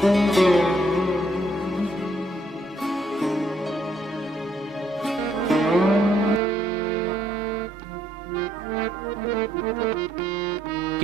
કે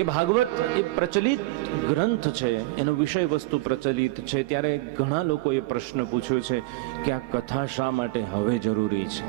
ભાગવત એ પ્રચલિત ગ્રંથ છે, એનો વિષય વસ્તુ પ્રચલિત છે, ત્યારે ઘણા લોકોએ પ્રશ્ન પૂછ્યો છે કે આ કથા શા માટે હવે જરૂરી છે?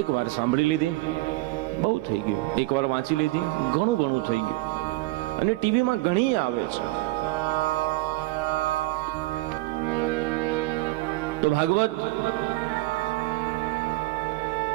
એક વાર સાંભળી લીધી, બહુ થઈ ગયું. એક વાર વાંચી લીધી, ઘણું ઘણું થઈ ગયું. અને ટીવીમાં ઘણી આવે છે. તો ભાગવત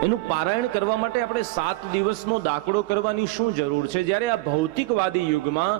એનું પારાયણ કરવા માટે આપણે 7 દિવસનો દાખલો કરવાની શું જરૂર છે? જ્યારે આ ભૌતિકવાદી યુગમાં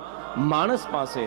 માણસ પાસે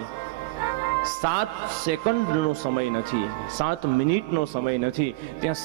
7 સેકન્ડનો સમય નથી, 7 મિનિટનો સમય નથી, ત્યાં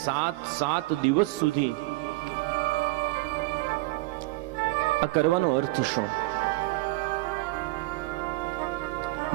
7 દિવસ સુધી આ કરવાનો અર્થ શું?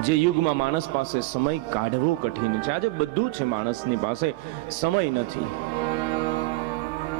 જે યુગમાં માણસ પાસે સમય કાઢવો કઠિન છે. આજે બધું છે માણસની પાસે, સમય નથી.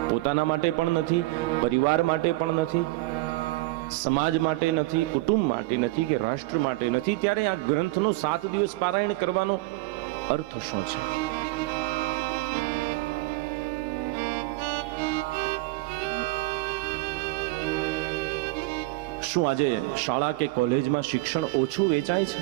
પોતાના માટે પણ નથી, પરિવાર માટે પણ નથી, સમાજ માટે નથી, કુટુંબ માટે નથી, કે રાષ્ટ્ર માટે નથી. ત્યારે આ ગ્રંથનો 7 દિવસ પારાયણ કરવાનો અર્થ શું છે? શું આજે શાળા કે કોલેજમાં શિક્ષણ ઓછું વેચાય છે?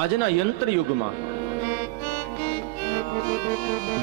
આજના યંત્ર યુગમાં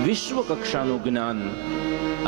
વિશ્વ કક્ષાનું જ્ઞાન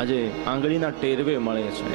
આજે આંગળીના ટેરવે મળે છે.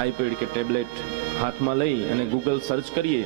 આઈપેડ કે ટેબ્લેટ હાથમાં લઈ અને ગૂગલ સર્ચ કરીએ,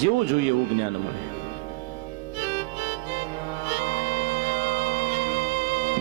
જેવું જોઈએ એવું જ્ઞાન મળે.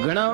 ઘણા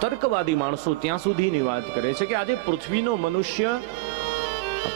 તર્કવાદી માણસો ત્યાં સુધીની વાત કરે છે કે આજે પૃથ્વીનો મનુષ્ય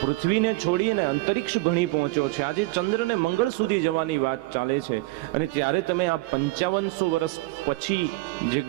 પૃથ્વીને છોડીને અંતરિક્ષ ભણી પહોંચ્યો છે. આજે ચંદ્ર ને મંગળ સુધી જવાની વાત ચાલે છે. અને ત્યારે તમે આ 5500 વર્ષ પછી જે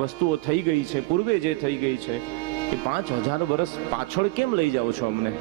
વસ્તુઓ થઈ ગઈ છે, પૂર્વે જે થઈ ગઈ છે, એ 5000 વર્ષ પાછળ કેમ લઈ જાઓ છો અમને?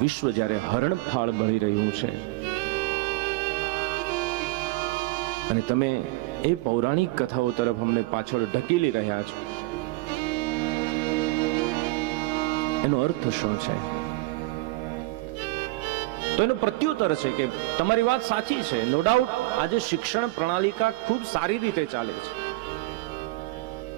વિશ્વ જ્યારે હરણફાળ ભળી રહ્યું છે અને તમે એ પૌરાણિક કથાઓ તરફ અમને પાછળ ઢકેલી રહ્યા છો, એનો અર્થ શું છે? તો એનો પ્રત્યુત્તર છે કે તમારી વાત સાચી છે. નો ડાઉટ આજે શિક્ષણ પ્રણાલિકા ખૂબ સારી રીતે ચાલે છે.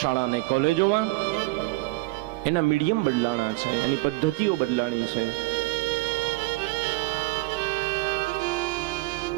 શાળા અને કોલેજોમાં એના મીડિયમ બદલાણા છે, એની પદ્ધતિઓ બદલાણી છે.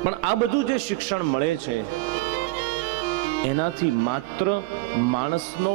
પણ આ બધું જે શિક્ષણ મળે છે એનાથી માત્ર માણસનો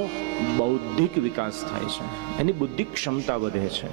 બૌદ્ધિક વિકાસ થાય છે, એની બુદ્ધિક ક્ષમતા વધે છે.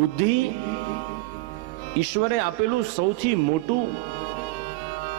બુદ્ધિ ઈશ્વરે આપેલું સૌથી મોટું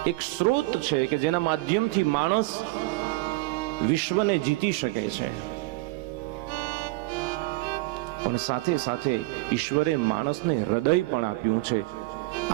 એક સ્ત્રોત છે કે જેના માધ્યમથી માણસ વિશ્વને જીતી શકે છે. પણ સાથે સાથે ઈશ્વરે માણસને હૃદય પણ આપ્યું છે.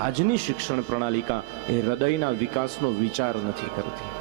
આજની શિક્ષણ પ્રણાલિકા એ હૃદયના વિકાસનો વિચાર નથી કરતી.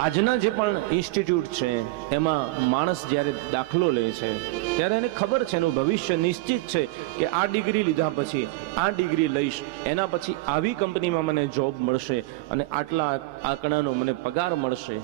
આજના જે પણ ઇન્સ્ટિટ્યૂટ છે એમાં માણસ જ્યારે દાખલો લે છે ત્યારે એને ખબર છે, એનું ભવિષ્ય નિશ્ચિત છે કે આ ડિગ્રી લીધા પછી આ ડિગ્રી લઈશ, એના પછી આવી કંપનીમાં મને જોબ મળશે અને આટલા આંકડાનો મને પગાર મળશે.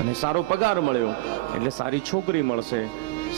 અને સારો પગાર મળ્યો એટલે સારી છોકરી મળશે,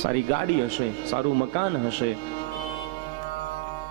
સારી ગાડી હશે, સારું મકાન હશે.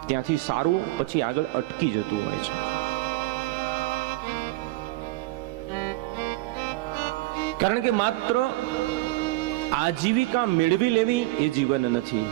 ત્યાંથી સારું પછી આગળ અટકી જતું હોય છે. કારણ કે માત્ર આજીવિકા મેળવી લેવી એ જીવન નથી.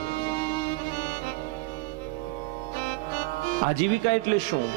આજીવિકા એટલે શું?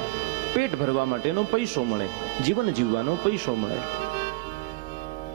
પેટ ભરવા માટેનો પૈસો મળે, જીવન જીવવાનો પૈસો મળે.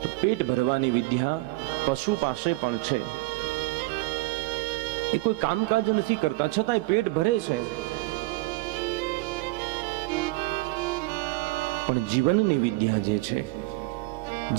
તો પેટ ભરવાની વિદ્યા પશુ પાસે પણ છે. એ કોઈ કામકાજ નથી કરતા છતાંય પેટ ભરે છે. પણ જીવનની વિદ્યા જે છે,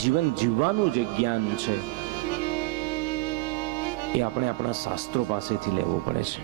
જીવન જીવવાનું જે જ્ઞાન છે, એ આપણે આપણા શાસ્ત્રો પાસેથી લેવું પડે છે.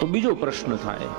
તો બીજો પ્રશ્ન થાય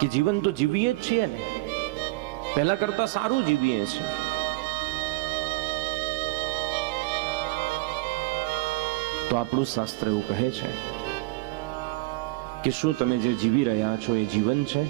કે જીવન તો જીવીએ જ છીએ ને, પહેલા કરતા સારું જીવીએ છીએ. તો આપણું શાસ્ત્ર એવું કહે છે કે શું તમે જે જીવી રહ્યા છો એ જીવન છે?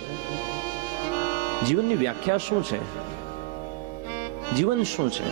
જીવનની વ્યાખ્યા શું છે? જીવન શું છે?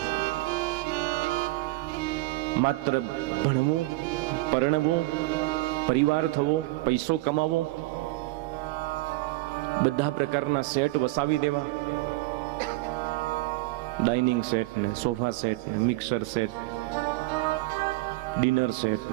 માત્ર ભણવું, પરણવું, પરિવાર થવો, પૈસો કમાવો, બધા પ્રકારના સેટ વસાવી દેવા, ડાઇનિંગ સેટ ને, સોફા સેટ ને, મિક્સર સેટ, ડિનર સેટ,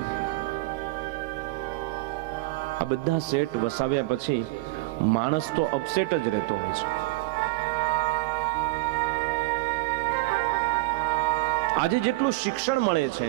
આ બધા સેટ વસાવ્યા પછી માણસ તો અપસેટ જ રહેતો હોય છે. આજે જેટલું શિક્ષણ મળે છે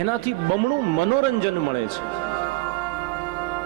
એનાથી બમણું મનોરંજન મળે છે,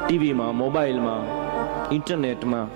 ટીવીમાં, મોબાઈલમાં, ઇન્ટરનેટમાં.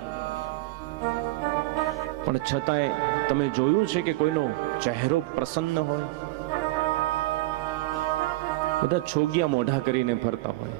પણ છતાંય તમે જોયું છે કે કોઈનો ચહેરો પ્રસન્ન હોય? બધા છોગિયા મોઢા કરીને ફરતા હોય.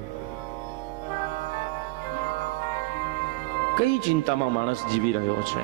કઈ ચિંતામાં માણસ જીવી રહ્યો છે?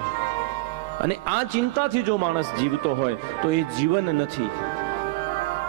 અને આ ચિંતાથી જો માણસ જીવતો હોય તો એ જીવન નથી.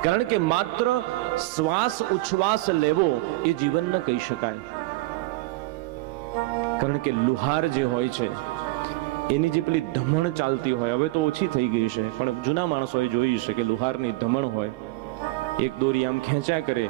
કારણ કે માત્ર શ્વાસ ઉચ્છ્વાસ લેવો એ જીવન ન કહી શકાય. કારણ કે લુહાર જે હોય છે એની જે પેલી ધમણ ચાલતી હોય, હવે તો ઓછી થઈ ગઈ છે, પણ જૂના માણસોએ જોયું છે કે લુહારની ધમણ હોય, એક દોરી આમ ખેંચ્યા કરે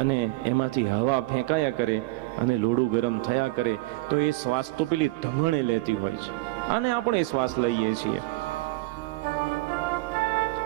અને એમાંથી હવા ફેંકાયા કરે અને લોડું ગરમ થયા કરે, તો એ શ્વાસ તો પેલી ધમણે લેતી હોય છે. અને આપણે શ્વાસ લઈએ છીએ.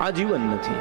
આ જીવન નથી.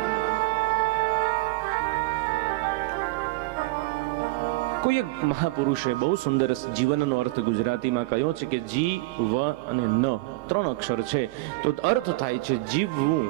કોઈ એક મહાપુરુષે બહુ સુંદર જીવનનો અર્થ ગુજરાતીમાં કહ્યો છે કે જી, વ અને ન 3 અક્ષર છે, તો અર્થ થાય છે જીવવું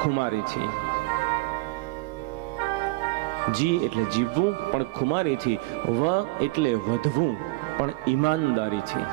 ખુમારીથી. જી એટલે જીવવું પણ ખુમારીથી, વ એટલે વધવું પણ ઈમાનદારીથી.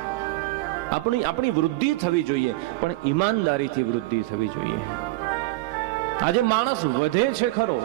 આપણી વૃદ્ધિ થવી જોઈએ પણ ઈમાનદારીથી વૃદ્ધિ થવી જોઈએ. આજે માણસ વધે છે ખરો,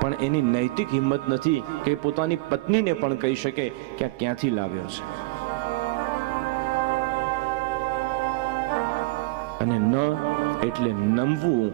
પણ એની નૈતિક હિંમત નથી કે પોતાની પત્નીને પણ કહી શકે કે આ ક્યાંથી લાવ્યો છે. અને ન એટલે નમવું,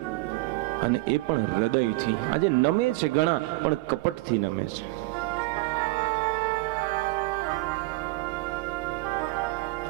અને એ પણ હૃદયથી. આજે નમે છે ઘણા પણ કપટથી નમે છે.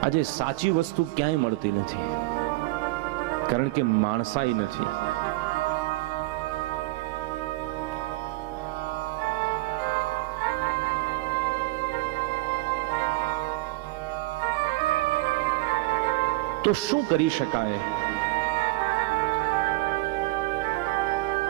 આજે સાચી વસ્તુ ક્યાંય મળતી નથી, કારણ કે માણસાઈ નથી. તો શું કરી શકાય?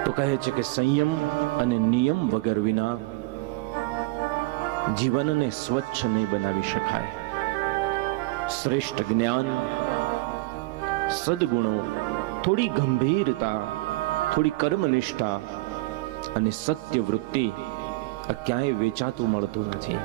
તો કહે છે કે સંયમ અને નિયમ વગર વિના જીવનને સ્વચ્છ નહીં બનાવી શકાય. શ્રેષ્ઠ જ્ઞાન, સદગુણો, થોડી ગંભીરતા, થોડી કર્મનિષ્ઠા અને સત્ય વૃત્તિ આ ક્યાંય વેચાતું મળતું નથી.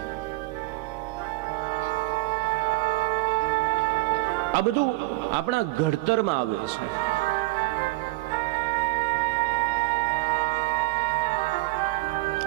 આ બધું આપણા ઘડતરમાં આવે છે.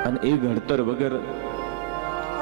અને એ ઘડતર વગર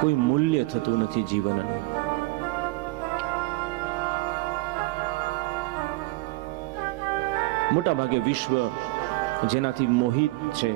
કોઈ મૂલ્ય થતું નથી જીવનનું. મોટા ભાગે વિશ્વ જેનાથી મોહિત છે,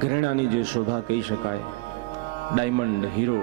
ઘરેણાની જે શોભા કહી શકાય, ડાયમંડ, હીરો,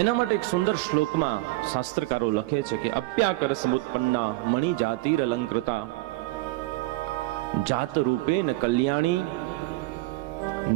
એના માટે એક સુંદર શ્લોકમાં શાસ્ત્રકારો લખે છે કે અપ્યાકર સમુત્પન્ના મણિ જાતિર અલંકૃતા જાત રૂપેન કલ્યાણી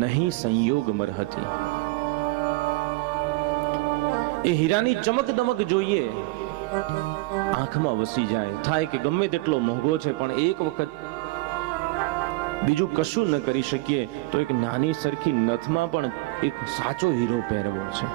નહીં સંયોગ મરહતી. એ હીરાની ચમક દમક જોઈએ, આંખમાં વસી જાય, થાય કે ગમે તેટલો મોંઘો છે પણ એક વખત બીજું કશું ન કરી શકીએ તો એક નાની સરખી નથમાં પણ એક સાચો હીરો પહેરવો છે,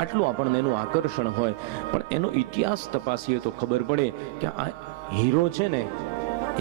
આટલું આપણને એનું આકર્ષણ હોય. પણ એનો ઇતિહાસ તપાસીએ તો ખબર પડે કે આ હીરો છે ને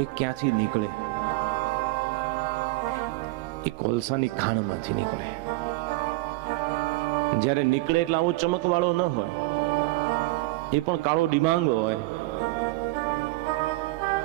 એ ક્યાંથી નીકળે? એ કોલસાની ખાણમાંથી નીકળે. જ્યારે નીકળે એટલે આવો ચમકવાળો ન હોય, એ પણ કાળો ડિમાંગ હોય.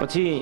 પછી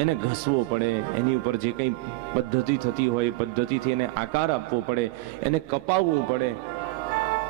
એને ઘસવો પડે, એની ઉપર જે કંઈ પદ્ધતિ થતી હોય એ પદ્ધતિથી એને આકાર આપવો પડે, એને કપાવવું પડે.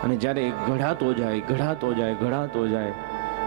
અને જ્યારે ઘડાતો જાય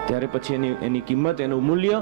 ત્યારે પછી એની કિંમત, એનું મૂલ્ય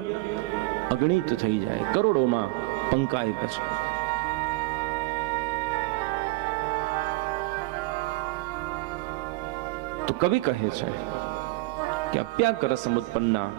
અગણિત થઈ જાય, કરોડોમાં પંકાય. પછી તો કવિ કહે છે કે અપ્યાકર સમુત્પન્ના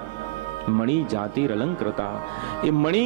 મણિ જાતિર અલંકૃતા. એ મણિ,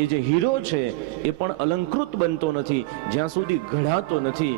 એ જે હીરો છે એ પણ અલંકૃત બનતો નથી જ્યાં સુધી ઘડાતો નથી.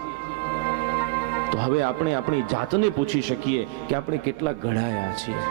તો હવે આપણે આપણી જાતને પૂછી શકીએ કે આપણે કેટલા ઘડાયા છીએ.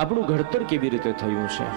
આપણું ઘડતર કેવી રીતે થયું છે.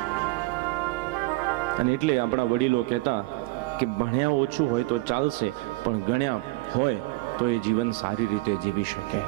અને એટલે આપણા વડીલો કહેતા કે ભણ્યા ઓછું હોય તો ચાલશે, પણ ગણ્યા હોય તો એ જીવન સારી રીતે જીવી શકે.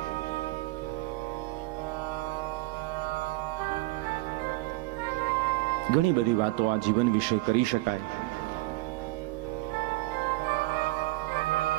ઘણી બધી વાતો આ જીવન વિશે કરી શકાય.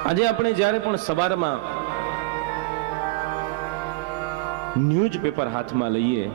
આજે આપણે જ્યારે પણ સવારમાં ન્યૂઝ પેપર હાથમાં લઈએ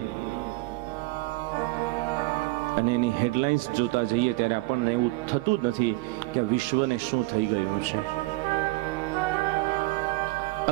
અને એની હેડલાઇન્સ જોતા જઈએ ત્યારે આપણને એવું થતું જ નથી કે વિશ્વને શું થઈ ગયું છે.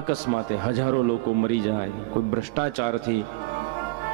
અકસ્માતે હજારો લોકો મરી જાય, કોઈ ભ્રષ્ટાચારથી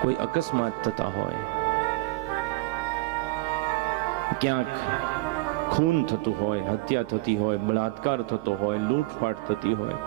કોઈ અકસ્માત થતા હોય, ક્યાંક ખૂન થતું હોય, હત્યા થતી હોય, બળાત્કાર થતો હોય, લૂંટફાટ થતી હોય.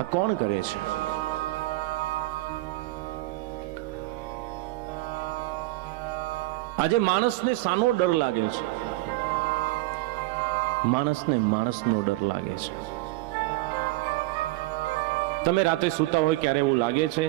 આ કોણ કરે છે? આજે માણસને શાનો ડર લાગે છે? માણસને માણસનો ડર લાગે છે. તમે રાતે સૂતા હોય ક્યારે એવું લાગે છે?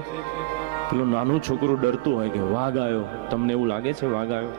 પેલું નાનું છોકરું ડરતું હોય કે વાઘ આવ્યો, તમને એવું લાગે છે વાઘ આવ્યો?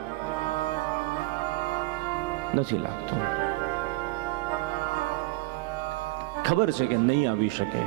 નથી લાગતું. ખબર છે કે નહીં આવી શકે,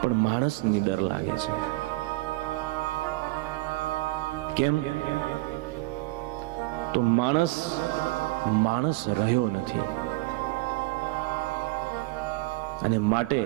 પણ માણસની ડર લાગે છે. કેમ? તો માણસ રહ્યો નથી. અને માટે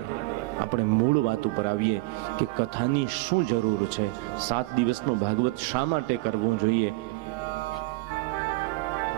આપણે મૂળ વાત ઉપર આવીએ કે કથાની શું જરૂર છે, 7 દિવસનો ભાગવત શા માટે કરવું જોઈએ?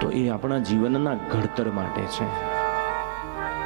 તો એ આપણા જીવનના ઘડતર માટે છે.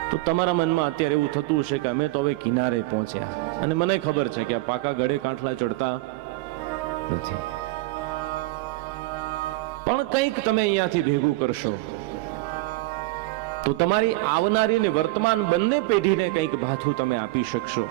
તો તમારા મનમાં અત્યારે એવું થતું હશે કે અમે તો હવે કિનારે પહોંચ્યા, અને મને ખબર છે કે આ પાકા ગળે કાંઠલા ચડતા નથી, પણ કંઈક તમે અહીંયાથી ભેગું કરશો તો તમારી આવનારી અને વર્તમાન બંને પેઢીને કંઈક ભાથું તમે આપી શકશો.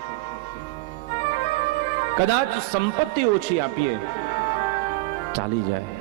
કદાચ સંપત્તિ ઓછી આપીએ ચાલી જાય,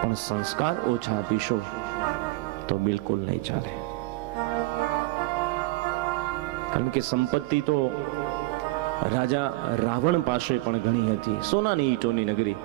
પણ સંસ્કાર ઓછા આપીશો તો બિલકુલ નહીં ચાલે. કારણ કે સંપત્તિ તો રાજા રાવણ પાસે પણ ઘણી હતી, સોનાની ઈંટોની નગરી,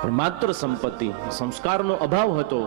પણ માત્ર સંપત્તિ, સંસ્કારનો અભાવ હતો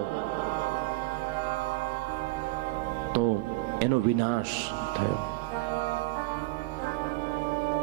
તો એનો વિનાશ થયો.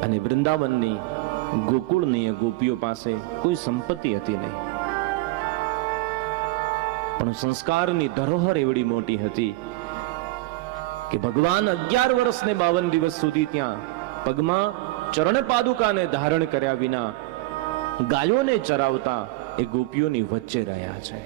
અને વૃંદાવનની, ગોકુળની ગોપીઓ પાસે કોઈ સંપત્તિ હતી નહીં, પણ સંસ્કારની ધરોહર એવડી મોટી હતી કે ભગવાન 11 વર્ષ ને 52 દિવસ સુધી ત્યાં પગમાં ચરણ પાદુકાને ધારણ કર્યા વિના ગાયોને ચરાવતા એ ગોપીઓની વચ્ચે રહ્યા છે.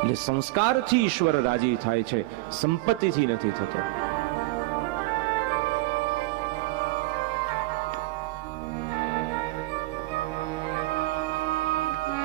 એટલે સંસ્કારથી ઈશ્વર રાજી થાય છે, સંપત્તિથી નથી થતો.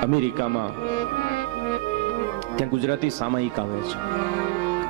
અમેરિકામાં ત્યાં ગુજરાતી સામાયિક આવે છે,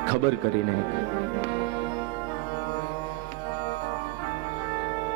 ખબર કરીને,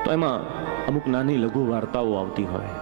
તો એમાં અમુક નાની લઘુ વાર્તાઓ આવતી હોય.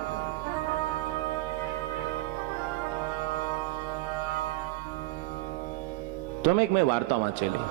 તો એમાં એક મેં વાર્તા વાંચેલી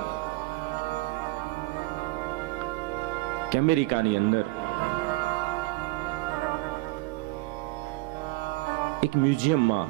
કે અમેરિકાની અંદર એક મ્યુઝિયમમાં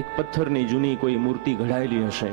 એક પથ્થરની જૂની કોઈ મૂર્તિ ઘડાયેલી હશે,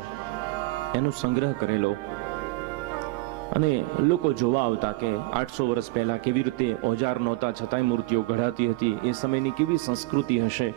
એનો સંગ્રહ કરેલો, અને લોકો જોવા આવતા કે 800 વર્ષ પહેલા કેવી રીતે ઓજાર નહોતા છતાંય મૂર્તિઓ ઘડાતી હતી, એ સમયની કેવી સંસ્કૃતિ હશે.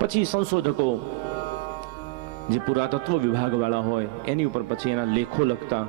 પછી સંશોધકો જે પુરાતત્વ વિભાગ વાળા હોય એની ઉપર પછી એના લેખો લખતા.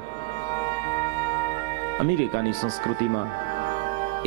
અમેરિકાની સંસ્કૃતિમાં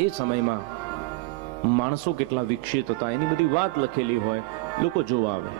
એ સમયમાં માણસો કેટલા વિકસિત હતા એની બધી વાત લખેલી હોય, લોકો જોવા આવે.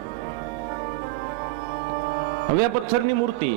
હવે આ પથ્થરની મૂર્તિ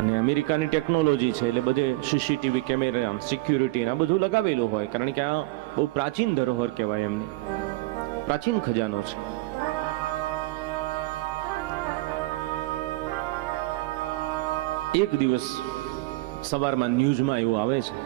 અને અમેરિકાની ટેકનોલોજી છે એટલે બધે સીસીટીવી કેમેરા, સિક્યુરિટી આ બધું લગાવેલું હોય, કારણ કે આ બહુ પ્રાચીન ધરોહર કહેવાય, એમની પ્રાચીન ખજાનો છે. એક દિવસ સવારમાં ન્યૂઝમાં એવું આવે છે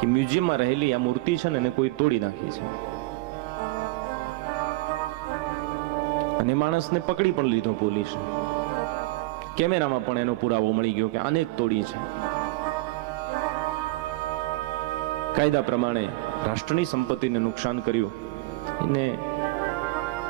કે મ્યુઝિયમમાં રહેલી આ મૂર્તિ છે ને એને કોઈ તોડી નાખી છે, અને માણસને પકડી પણ લીધો પોલીસે. કેમેરામાં પણ એનો પુરાવો મળી ગયો કે આને જ તોડી છે. કાયદા પ્રમાણે રાષ્ટ્રની સંપત્તિને નુકસાન કર્યું એને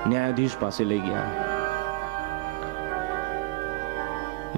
ન્યાયાધીશ પાસે લઈ ગયા.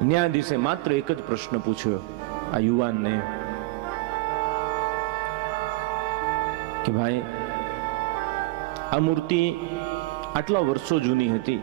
ન્યાયાધીશે માત્ર એક જ પ્રશ્ન પૂછ્યો આ યુવાનને કે ભાઈ, આ મૂર્તિ આટલા વર્ષો જૂની હતી,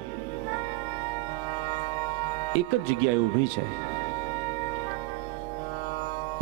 એક જ જગ્યાએ ઊભી છે,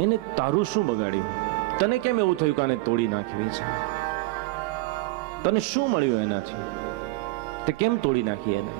એને તારું શું બગાડ્યું? તને કેમ એવું થયું કે આને તોડી નાખવી છે? તને શું મળ્યું એનાથી? તે કેમ તોડી નાખી એને?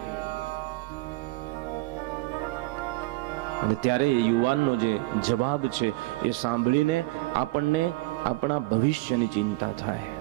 અને ત્યારે એ યુવાનનો જે જવાબ છે એ સાંભળીને આપણને આપણા ભવિષ્યની ચિંતા થાય.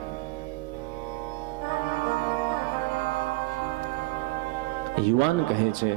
યુવાન કહે છે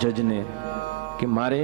જજને કે મારે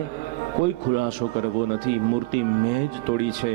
કોઈ ખુલાસો કરવો નથી, મૂર્તિ મેં જ તોડી છે,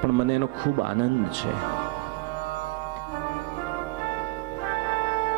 પણ મને એનો ખૂબ આનંદ છે.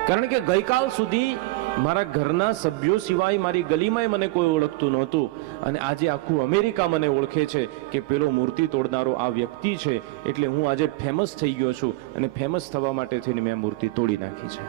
કારણ કે ગઈકાલ સુધી મારા ઘરના સભ્યો સિવાય મારી ગલીમાં મને કોઈ ઓળખતું નહોતું, અને આજે આખું અમેરિકા મને ઓળખે છે કે પેલો મૂર્તિ તોડનારો આ વ્યક્તિ છે, એટલે હું આજે ફેમસ થઈ ગયો છું, અને ફેમસ થવા માટે થઈને મેં મૂર્તિ તોડી નાખી છે.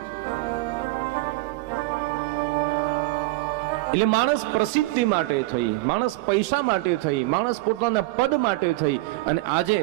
એટલે માણસ પ્રસિદ્ધિ માટે થઈ, માણસ પૈસા માટે થઈ, માણસ પોતાના પદ માટે થઈ અને આજે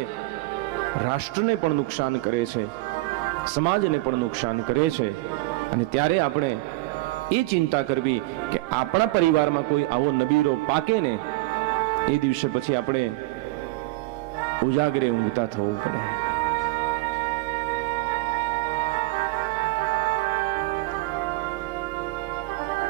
રાષ્ટ્રને પણ નુકસાન કરે છે, સમાજને પણ નુકસાન કરે છે. અને ત્યારે આપણે એ ચિંતા કરવી કે આપણા પરિવારમાં કોઈ આવો નબીરો પાકે ને એ દિવસે પછી આપણે ઉજાગરે ઊંઘતા થવું પડે.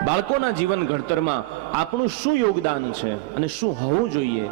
બાળકોના જીવન ઘડતરમાં આપણું શું યોગદાન છે અને શું હોવું જોઈએ?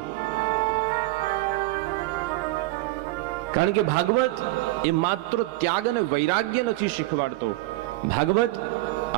કારણ કે ભાગવત એ માત્ર ત્યાગ અને વૈરાગ્ય નથી શીખવાડતો, ભાગવત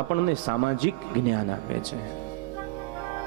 આપણને સામાજિક જ્ઞાન આપે છે,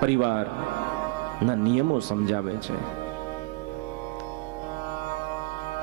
પરિવારના નિયમો સમજાવે છે,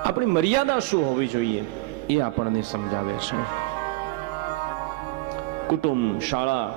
આપણી મર્યાદા શું હોવી જોઈએ એ આપણને સમજાવે છે. કુટુંબ, શાળા,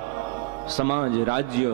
સમાજ, રાજ્ય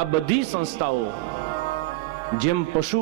આ બધી સંસ્થાઓ જેમ પશુ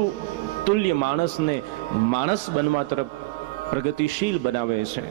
તુલ્ય માણસને માણસ બનવા તરફ પ્રગતિશીલ બનાવે છે,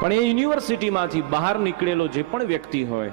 પણ એ યુનિવર્સિટીમાંથી બહાર નીકળેલો જે પણ વ્યક્તિ હોય,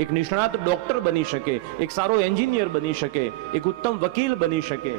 એક નિષ્ણાત ડોક્ટર બની શકે, એક સારો એન્જિનિયર બની શકે, એક ઉત્તમ વકીલ બની શકે,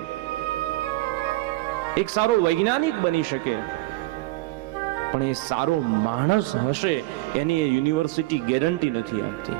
એક સારો વૈજ્ઞાનિક બની શકે, પણ એ સારો માણસ હશે એની એ યુનિવર્સિટી ગેરંટી નથી આપતી.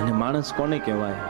અને માણસ કોને કહેવાય?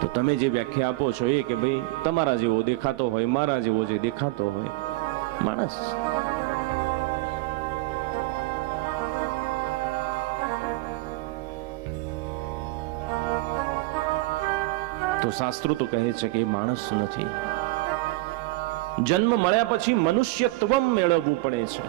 તો તમે જે વ્યાખ્યા આપો છો એ કે ભાઈ તમારા જેવો દેખાતો હોય, મારા જેવો જે દેખાતો હોય, માણસ. તો શાસ્ત્રો તો કહે છે કે એ માણસ નથી. જન્મ મળ્યા પછી મનુષ્યત્વ મેળવવું પડે છે.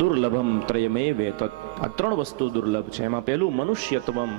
દુર્લભમ ત્રયમેવ એતત, આ ત્રણ વસ્તુ દુર્લભ છે. એમાં પહેલું મનુષ્યત્વમ,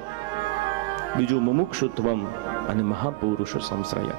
બીજું મુમુક્ષુત્વમ અને મહાપુરુષ સંશ્રય.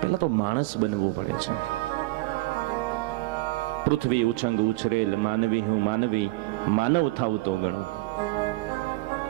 પહેલા તો માણસ બનવું પડે છે. પૃથ્વી ઉછંગ ઉછરેલ માનવી હું માનવી, માનવ થાવ તો ગણો.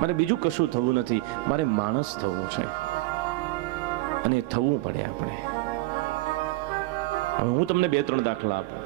મારે બીજું કશું થવું નથી, મારે માણસ થવું છે, અને થવું પડે આપણે. હવે હું તમને બે ત્રણ દાખલા આપું.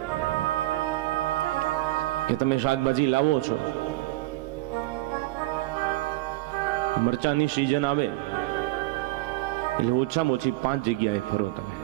કે તમે શાકભાજી લાવો છો, મરચાની સીઝન આવે એટલે ઓછામાં ઓછી 5 જગ્યાએ ફરો તમે.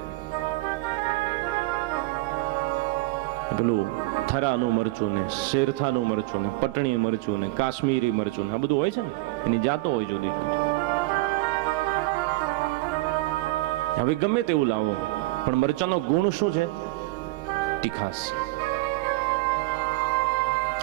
પેલું થરાનું મરચું ને, શેરથાનું મરચું ને, પટણી મરચું ને, કાશ્મીરી મરચું ને, આ બધું હોય છે ને, એની જાતો હોય જુદી જુદી. હવે ગમે તેવું લાવો, પણ મરચાનો ગુણ શું છે? તીખાસ.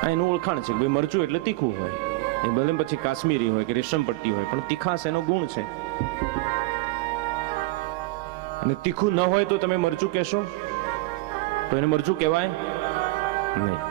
આ એનું ઓળખાણ છે કે ભાઈ મરચું એટલે તીખું હોય. એ ભલે પછી કાશ્મીરી હોય કે રેશમ પટ્ટી હોય, પણ તીખાસ એનો ગુણ છે. અને તીખું ન હોય તો તમે મરચું કહેશો તો એને મરચું કહેવાય નહીં.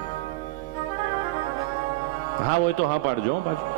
હા હોય તો હા પાડજો પાછું.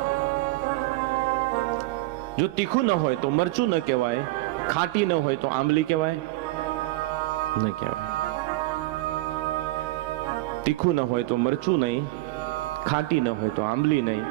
જો તીખું ન હોય તો મરચું ન કહેવાય, ખાટી ન હોય તો આંબલી કહેવાય ન કહેવાય. તીખું ન હોય તો મરચું નહીં, ખાટી ન હોય તો આંબલી નહીં,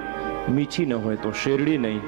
મીઠી ન હોય તો શેરડી નહીં.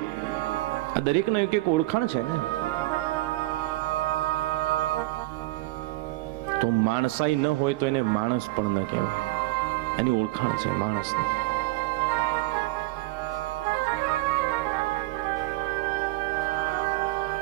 આ દરેકનો એક એક ઓળખાણ છે ને. તો માણસાઈ ન હોય તો એને માણસ પણ ન કહેવાય. એની ઓળખાણ છે માણસની.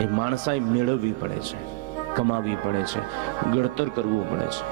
એ માણસાઈ મેળવવી પડે છે, કમાવી પડે છે, ઘડતર કરવું પડે છે.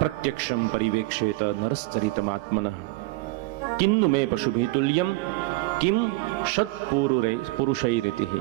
પ્રત્યક્ષમ પરિવેક્ષેત નરશ્ચરિતમાત્મનઃ કિન્નુ મે પશુભિ તુલ્યમ કિમ સત્પુરુષૈરિતિઃ.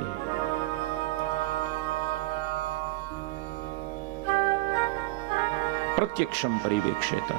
પ્રત્યક્ષમ પરિવેક્ષેત.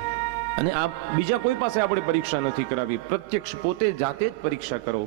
અને આ બીજા કોઈ પાસે આપણે પરીક્ષા નથી કરાવી, પ્રત્યક્ષ પોતે જાતે જ પરીક્ષા કરો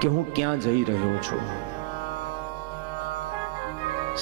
કે હું ક્યાં જઈ રહ્યો છું.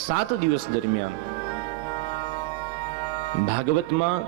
7 દિવસ દરમિયાન ભાગવતમાં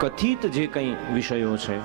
કથિત જે કંઈ વિષયો છે,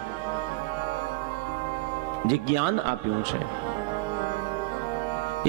જે જ્ઞાન આપ્યું છે,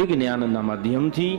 એ જ્ઞાનના માધ્યમથી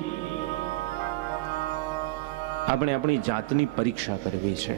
આપણે આપણી જાતની પરીક્ષા કરવી છે.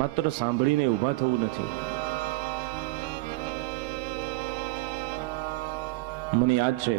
માત્ર સાંભળીને ઊભા થવું નથી. મને યાદ છે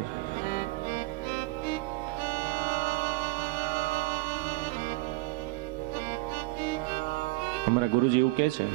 અમારા ગુરુજી એવું કહે છે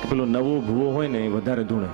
કે પેલો નવો ભૂવો હોય ને એ વધારે ધૂણે.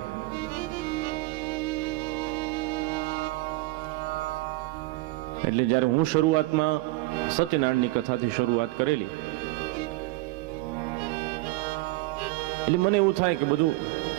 એટલે જ્યારે હું શરૂઆતમાં સત્યનારાયણની કથાથી શરૂઆત કરેલી, એટલે મને એવું થાય કે બધું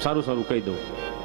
સારું સારું કહી દઉં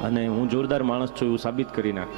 અને હું જોરદાર માણસ છું એવું સાબિત કરી નાખ.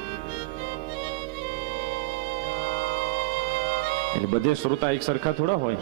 એટલે બધે શ્રોતા એક સરખા થોડા હોય,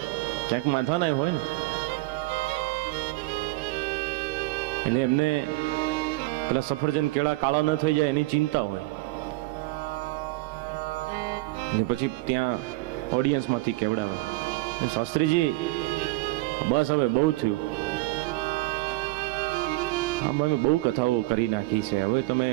ક્યાંક માથાના હોય ને. એટલે એમને પેલા સફરજન કેળા કાળા ન થઈ જાય એની ચિંતા હોય. ને પછી ત્યાં ઓડિયન્સમાંથી કેવડાવે, શાસ્ત્રીજી બસ હવે બહુ થયું, આમ અમે બહુ કથાઓ કરી નાખી છે, હવે તમે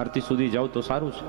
આરતી સુધી જાઓ તો સારું છે.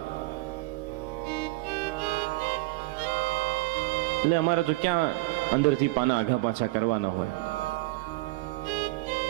એટલે અમારે તો ક્યાં અંદરથી પાના આઘા પાછા કરવાના હોય.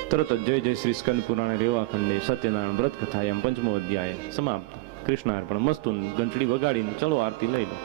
તરત જ જય જય શ્રી સ્કંદ પુરાણ રેવા ખંડે સત્યનારાયણ વ્રત કથા એમ 5મો અધ્યાય સમાપ્ત. કૃષ્ણાર્પણ મસ્તું ઘંટડી વગાડીને ચલો આરતી લઈ લો.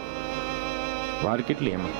વાર કેટલી એમાં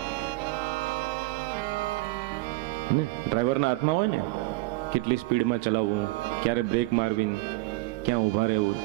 ને ડ્રાઈવરના હાથમાં હોય ને, કેટલી સ્પીડમાં ચલાવવું, ક્યારે બ્રેક મારવી, ક્યાં ઊભા રહેવું.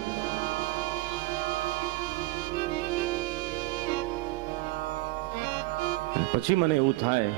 પછી મને એવું થાય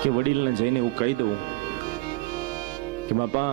કે વડીલને જઈને એવું કહી દઉં કે બાપા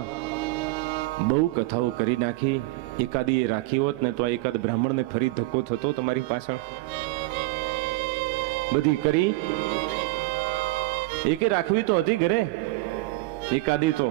બહુ કથાઓ કરી નાખી, એકાદી એ રાખી હોત ને તો આ એકાદ બ્રાહ્મણને ફરી ધક્કો થતો તમારી પાછળ. બધી કરી, એકે રાખવી તો હતી ઘરે, એકાદી તો.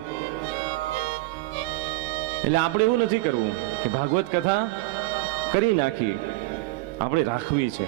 એટલે આપણે એવું નથી કરવું કે ભાગવત કથા કરી નાખી, આપણે રાખવી છે.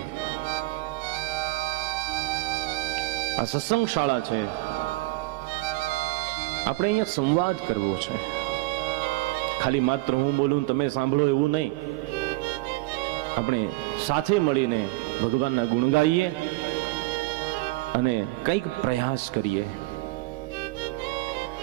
આ સત્સંગ શાળા છે, આપણે અહીંયા સંવાદ કરવો છે. ખાલી માત્ર હું બોલું તમે સાંભળો એવું નહીં. આપણે સાથે મળીને ભગવાનના ગુણ ગાઈએ અને કંઈક પ્રયાસ કરીએ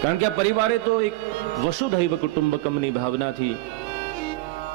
કારણ કે આ પરિવારે તો એક વસુધૈવ કુટુંબકમની ભાવનાથી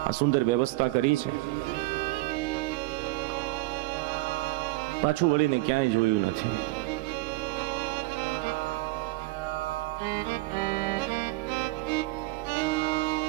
આ સુંદર વ્યવસ્થા કરી છે. પાછું વળીને ક્યાંય જોયું નથી.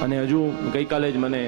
અને હજુ ગઈકાલે જ મને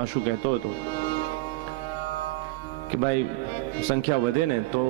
આશુ કહેતો હતો કે ભાઈ સંખ્યા વધે ને તો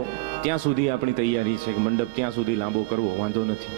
ત્યાં સુધી આપણી તૈયારી છે કે મંડપ ત્યાં સુધી લાંબો કરવો, વાંધો નથી.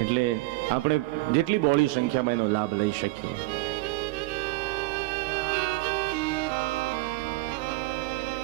એટલે આપણે જેટલી બહોળી સંખ્યામાં એનો લાભ લઈ શકીએ.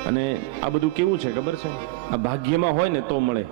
અને આ બધું કેવું છે ખબર છે? આ ભાગ્યમાં હોય ને તો મળે.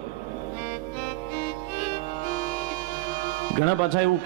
ઘણા પાછા એવું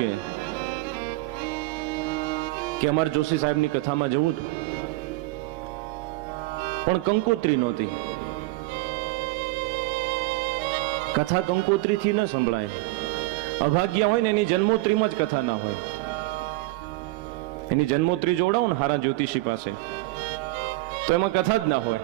કે અમારે જોશી સાહેબની કથામાં જવું હતું પણ કંકોત્રી નહોતી. કથા કંકોત્રીથી ન સંભળાય. અભાગ્ય હોય ને એની જન્મોત્રીમાં જ કથા ના હોય. એની જન્મોત્રી જોડાવો ને હારા જ્યોતિષી પાસે તો એમાં કથા જ ના હોય.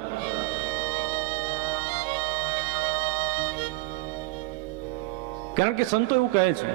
કારણ કે સંતો એવું કહે છે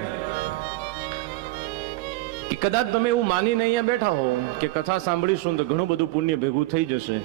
કે કદાચ તમે એવું માનીને અહીંયા બેઠા હો કે કથા સાંભળીશું તો ઘણું બધું પુણ્ય ભેગું થઈ જશે,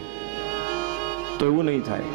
તો એવું નહીં થાય.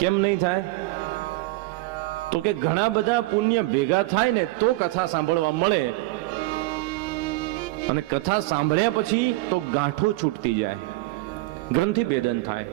કેમ નહીં થાય? તો કે ઘણા બધા પુણ્ય ભેગા થાય ને તો કથા સાંભળવા મળે, અને કથા સાંભળ્યા પછી તો ગાંઠો છૂટતી જાય, ગ્રંથિ ભેદન થાય.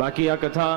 બાકી આ કથા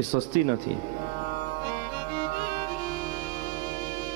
એ સસ્તી નથી.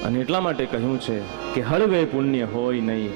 અને એટલા માટે કહ્યું છે કે હળવે પુણ્ય હોય નહીં,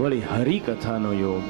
વળી હરિ કથાનો યોગ.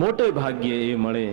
મોટે ભાગ્ય એ મળે,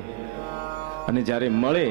અને જ્યારે મળે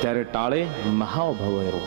ત્યારે ટાળે મહાભવરોગ.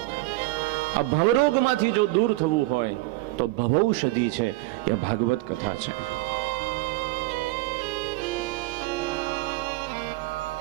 આ ભવરોગમાંથી જો દૂર થવું હોય તો ભવૌષધિ છે એ ભાગવત કથા છે.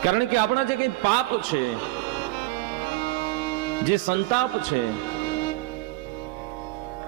કારણ કે આપણા જે કઈ પાપ છે, જે સંતાપ છે,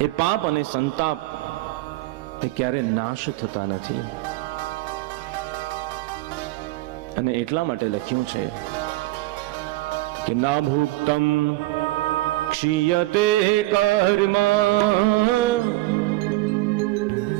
એ પાપ અને સંતાપ એ ક્યારે નાશ થતા નથી. અને એટલા માટે લખ્યું છે કે ના ભુક્તમ ક્ષીયતે કર્મ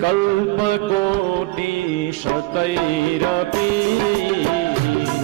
કલ્પકોટિ શતૈરપી.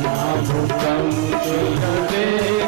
ના ભુક્તમ ક્ષીયતે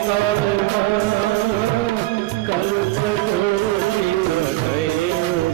કર્મ કલ્પકોટિ શતૈરપી.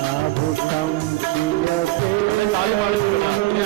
ના ભુક્તમ ક્ષીયતે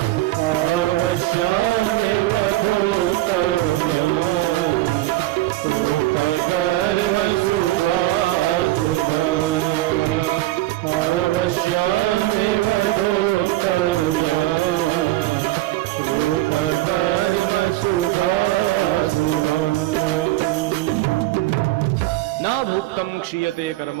ક્ષીયતે કર્મ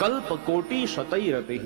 કલ્પ કોટી શતૈરપિ.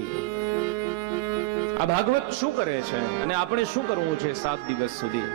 આ ભાગવત શું કરે છે અને આપણે શું કરવું છે 7 દિવસ સુધી?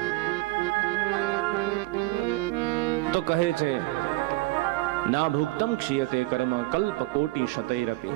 તો કહે છે ના ભુક્તમ ક્ષીયતે કર્મ કલ્પ કોટી શતૈરપિ.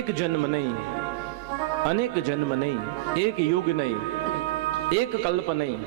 એક જન્મ નહીં, અનેક જન્મ નહીં, એક યુગ નહીં, એક કલ્પ નહીં,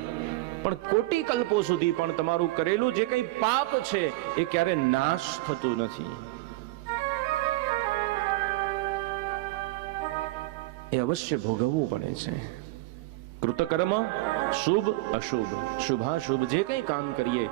પણ કોટી કલ્પો સુધી પણ તમારું કરેલું જે કઈ પાપ છે એ ક્યારે નાશ થતું નથી. એ અવશ્ય ભોગવવું પડે છે. કૃતકર્મ શુભ અશુભ, શુભાશુભ જે કઈ કામ કરીએ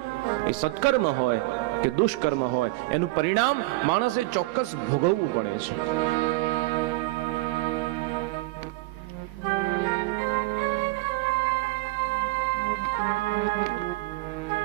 એ સત્કર્મ હોય કે દુષ્કર્મ હોય, એનું પરિણામ માણસે ચોક્કસ ભોગવવું પડે છે.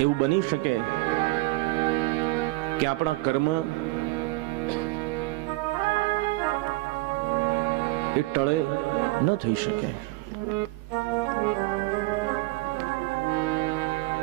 એવું બની શકે કે આપણા કર્મ એ ટળે ન થઈ શકે.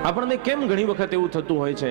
આપણને કેમ ઘણી વખત એવું થતું હોય છે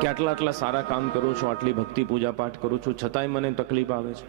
કે આટલા આટલા સારા કામ કરું છું, આટલી ભક્તિ પૂજા પાઠ કરું છું, છતાંય મને તકલીફ આવે છે?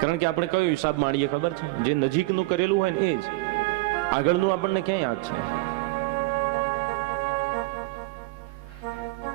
કારણ કે આપણે કયો હિસાબ માંડીએ ખબર છે? જે નજીકનું કરેલું હોય ને એ જ, આગળનું આપણને ક્યાં યાદ છે?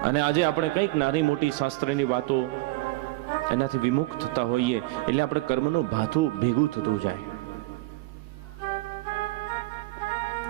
અને આજે આપણે કંઈક નાની મોટી શાસ્ત્રની વાતો એનાથી વિમુખ થતા હોઈએ એટલે આપણે કર્મનું ભાથું ભેગું થતું જાય.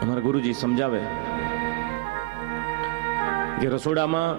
અમારા ગુરુજી સમજાવે કે રસોડામાં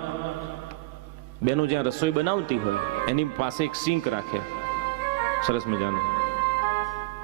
બેનો જ્યાં રસોઈ બનાવતી હોય એની પાસે એક સિંક રાખે સરસ મજાનું,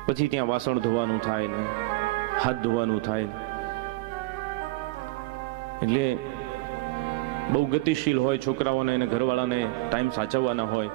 પછી ત્યાં વાસણ ધોવાનું થાય ને હાથ ધોવાનું થાય. એટલે બહુ ગતિશીલ હોય, છોકરાઓને અને ઘરવાળાને ટાઈમ સાચવવાના હોય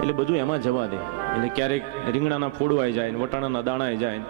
એટલે બધું એમાં જવા દે. એટલે ક્યારેક રીંગણાના ફોડવાઈ જાય, વટાણાના દાણાઈ જાય,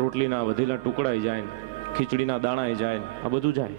રોટલીના વધેલા ટુકડાઈ જાય, ખીચડીના દાણાઈ જાય, આ બધું જાય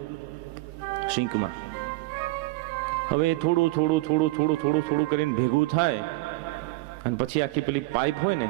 સિંકમાં. હવે થોડું થોડું થોડું થોડું થોડું થોડું કરીને ભેગું થાય અને પછી આખી પેલી પાઇપ હોય ને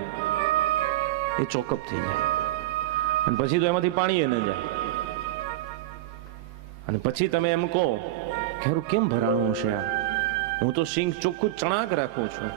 એ ચોકઅપ થઈ જાય અને પછી તો એમાંથી પાણી એ ન જાય. અને પછી તમે એમ કહો કે કેમ ભરાણું હશે આ, હું તો સિંક ચોખ્ખું ચણાક રાખું છું,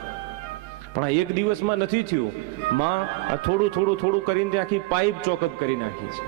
પણ આ એક દિવસમાં નથી થયું. માં આ થોડું થોડું થોડું કરીને તે આખી પાઇપ ચોકઅપ કરી નાખી છે.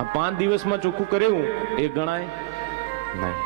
આ 5 દિવસમાં ચોખ્ખું કર્યું એ ગણાય નહીં.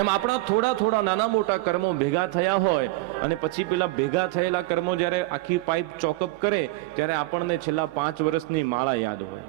એમ આપણા થોડા થોડા નાના મોટા કર્મો ભેગા થયા હોય અને પછી પેલા ભેગા થયેલા કર્મો જ્યારે આખી પાઇપ ચોકઅપ કરે ત્યારે આપણને છેલ્લા 5 વર્ષની માળા યાદ હોય.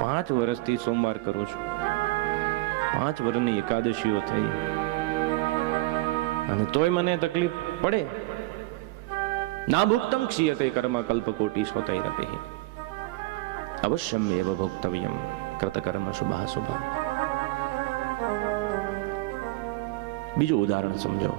5 વર્ષથી સોમવાર કરું છું, 5 વર્ષની એકાદશીઓ થઈ અને તોય મને તકલીફ પડે. ના ભુક્તમ ક્ષીયતે કર્મ કલ્પકોટી સ્વતૈરપી અવશ્યમ એવ ભોક્તવ્યમ કૃતકર્મ શુભા શુભમ. બીજું ઉદાહરણ સમજો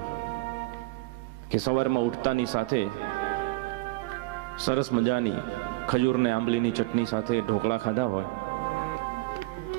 કે સવારમાં ઉઠતાની સાથે સરસ મજાની ખજૂર ને આંબલીની ચટણી સાથે ઢોકળા ખાધા હોય,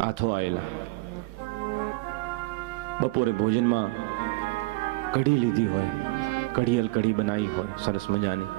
આથો આવેલા. બપોરે ભોજનમાં કઢી લીધી હોય, કઢિયલ કઢી બનાવી હોય સરસ મજાની,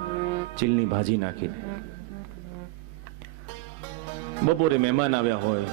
ચીલની ભાજી નાખી. બપોરે મહેમાન આવ્યા હોય,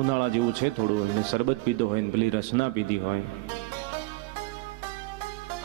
ઉનાળા જેવું છે થોડું, એને શરબત પીધો હોય ને પેલી રસના પીધી હોય.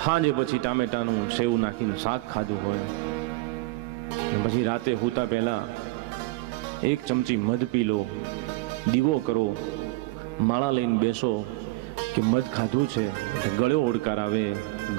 સાંજે પછી ટામેટાનું સેવ નાખીને શાક ખાધું હોય. પછી રાતે સૂતા પહેલા 1 ચમચી મધ પી લો, દીવો કરો, માળા લઈને બેસો કે મધ ખાધું છે એટલે ગળ્યો ઓડકાર આવે,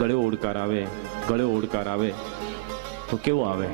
ગળ્યો ઓડકાર આવે, ગળ્યો ઓડકાર આવે. તો કેવો આવે?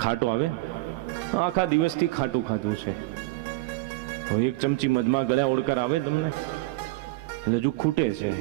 ખાટો આવે. આખા દિવસથી ખાટું ખાધું છે, 1 ચમચી મધમાં ગળ્યા ઓડકાર આવે તમને એટલે હજુ ખૂટે છે.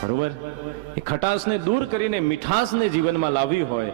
બરોબર? એ ખટાશને દૂર કરીને મીઠાશને જીવનમાં લાવવી હોય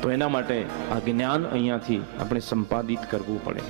તો એના માટે આ જ્ઞાન અહીંયાથી આપણે સંપાદિત કરવું પડે.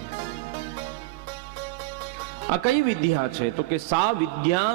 આ કઈ વિદ્યા છે? તો કે સા વિદ્યા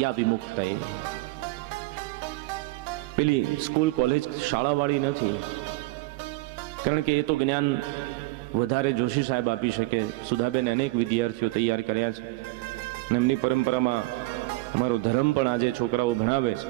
યા વિમુક્ત. પેલી સ્કૂલ કોલેજ શાળા વાળી નથી, કારણ કે એ તો જ્ઞાન વધારે જોશી સાહેબ આપી શકે. સુધાબેન અનેક વિદ્યાર્થીઓ તૈયાર કર્યા છે અને એમની પરંપરામાં અમારો ધર્મ પણ આજે છોકરાઓ ભણાવે છે.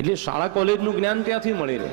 એટલે શાળા કોલેજનું જ્ઞાન ત્યાંથી મળી રહે,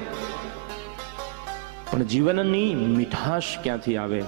પણ જીવનની મીઠાશ ક્યાંથી આવે?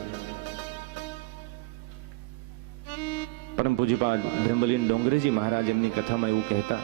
પરમ પૂજ્યપાદ બ્રહ્મલીન ડોંગરેજી મહારાજ એમની કથામાં એવું કહેતા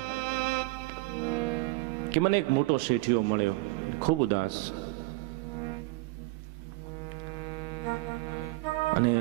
કે મને એક મોટો શેઠિયો મળ્યો, ખૂબ ઉદાસ, અને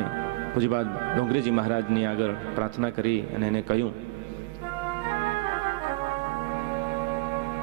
પૂજ્યપાદ ડોંગરેજી મહારાજની આગળ પ્રાર્થના કરી અને એને કહ્યું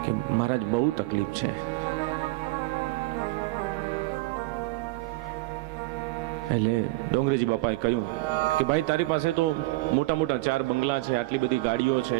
કે મહારાજ બહુ તકલીફ છે. એટલે ડોંગરેજી બાપાએ કહ્યું કે ભાઈ તારી પાસે તો મોટા મોટા 4 બંગલા છે, આટલી બધી ગાડીઓ છે,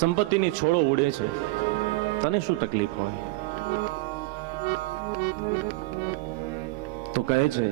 સંપત્તિની છોડો ઉડે છે, તને શું તકલીફ હોય? તો કહે છે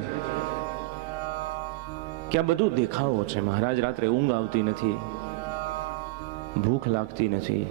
કે આ બધું દેખાવો છે મહારાજ. રાત્રે ઊંઘ આવતી નથી, ભૂખ લાગતી નથી,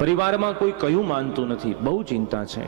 પરિવારમાં કોઈ કયું માનતું નથી, બહુ ચિંતા છે.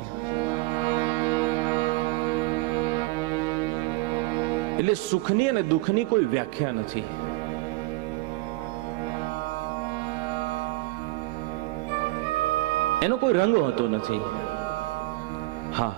એટલે સુખની અને દુઃખની કોઈ વ્યાખ્યા નથી. એનો કોઈ રંગ હોતો નથી. હા,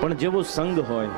પણ જેવો સંગ હોય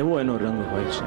એવો એનો રંગ હોય છે.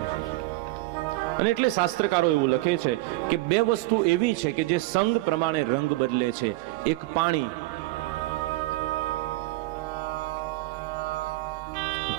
અને એટલે શાસ્ત્રકારો એવું લખે છે કે બે વસ્તુ એવી છે કે જે સંગ પ્રમાણે રંગ બદલે છે. એક પાણી,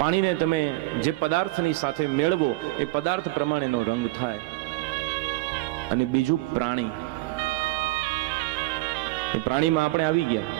પાણીને તમે જે પદાર્થની સાથે મેળવો એ પદાર્થ પ્રમાણેનો રંગ થાય. અને બીજું પ્રાણી, એ પ્રાણીમાં આપણે આવી ગયા,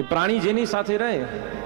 એ પ્રાણી જેની સાથે રહે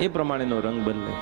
એ પ્રમાણેનો રંગ બદલે.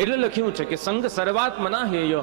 એટલે લખ્યું છે કે સંગ સર્વાત્મના હેય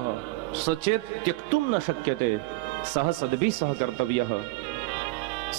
સચેત ત્યક્તુમ ન શક્યતે સહ સદભી સહ કર્તવ્ય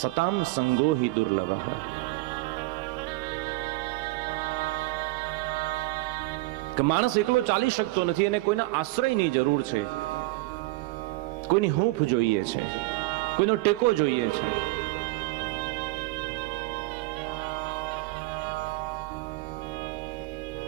સતામ સંગો હિ દુર્લભ. કે માણસ એકલો ચાલી શકતો નથી, એને કોઈના આશ્રયની જરૂર છે, કોઈની હૂંફ જોઈએ છે, કોઈનો ટેકો જોઈએ છે.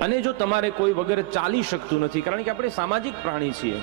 અને જો તમારે કોઈ વગર ચાલી શકતું નથી, કારણ કે આપણે સામાજિક પ્રાણી છીએ,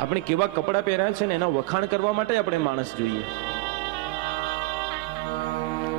આપણે કેવા કપડા પહેર્યા છે ને એના વખાણ કરવા માટે આપણે માણસ જોઈએ,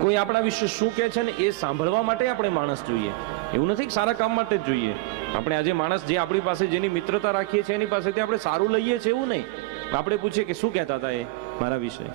કોઈ આપણા વિશે શું કહે છે ને એ સાંભળવા માટે આપણે માણસ જોઈએ. એવું નથી કે સારા કામ માટે જ જોઈએ. આપણે આજે માણસ જે આપણી પાસે જેની મિત્રતા રાખીએ છીએ એની પાસેથી આપણે સારું લઈએ છીએ એવું નહીં. આપણે પૂછીએ કે શું કહેતા હતા એ મારા વિશે,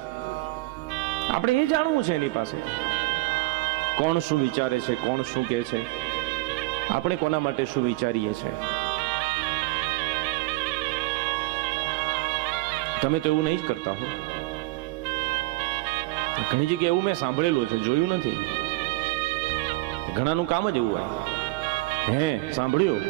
આપણે એ જાણવું છે એની પાસે કોણ શું વિચારે છે, કોણ શું કહે છે, આપણે કોના માટે શું વિચારીએ છીએ. તમે તો એવું નહીં જ કરતા હો. ઘણી જગ્યાએ એવું મેં સાંભળેલું છે, જોયું નથી. ઘણાનું કામ જ એવું હોય, હે સાંભળ્યું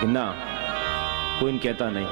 કે ના કોઈને કહેતા નહીં,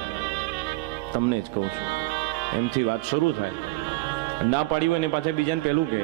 તમને જ કહું છું. એમથી વાત શરૂ થાય, ના પાડી હોય ને પાછા બીજાને પહેલું કહે.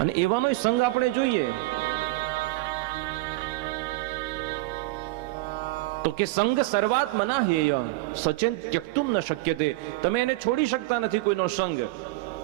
અને એવાનો સંગ આપણે જોઈએ તો કે સંગ સર્વાત્મના હેય સચેન ત્યક્તુમ ન શક્યતે. તમે એને છોડી શકતા નથી કોઈનો સંગ.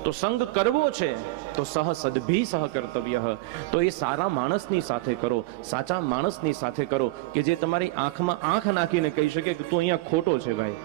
તો સંગ કરવો છે તો સહ સદભી સહ કર્તવ્ય, તો એ સારા માણસની સાથે કરો, સાચા માણસની સાથે કરો કે જે તમારી આંખમાં આંખ નાખીને કહી શકે કે તું અહીંયા ખોટો છે ભાઈ.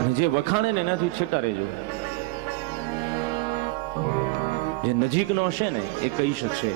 અને જે વખાણે ને એનાથી છેટા રહેજો. જે નજીકનો હશે ને એ કહી શકશે,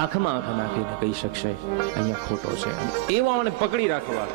આંખમાં આંખ નાખીને કહી શકશે અહીંયા ખોટો છે. એવા મને પકડી રાખવા,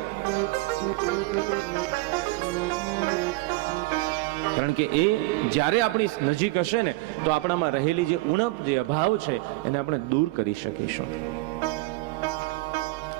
કારણ કે એ જ્યારે આપણી નજીક હશે ને તો આપણામાં રહેલી જે ઉણપ, જે અભાવ છે એને આપણે દૂર કરી શકીશું.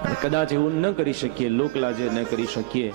અને કદાચ એવું ન કરી શકીએ, લોકલાજે ન કરી શકીએ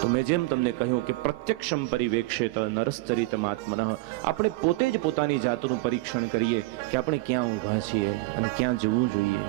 તો મેં જેમ તમને કહ્યું કે પ્રત્યક્ષમ પરિવેક્ષેત નરશ્ચરિતમાત્મનઃ, આપણે પોતે જ પોતાની જાતનું પરીક્ષણ કરીએ કે આપણે ક્યાં ઊભા છીએ અને ક્યાં જવું જોઈએ,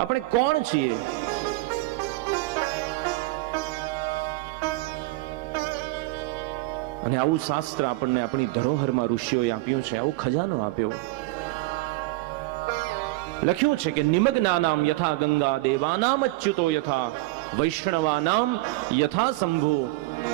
આપણે કોણ છીએ. અને આવું શાસ્ત્ર આપણને આપણી ધરોહરમાં ઋષિઓએ આપ્યું છે, આવો ખજાનો આપ્યો. લખ્યું છે કે નિમગ્નાનામ યથા ગંગા દેવાનામ અચ્યુતો યથા વૈષ્ણવાનામ યથા શંભુ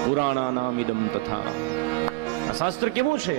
પુરાણાનામ ઇદમ તથા. આ શાસ્ત્ર કેવું છે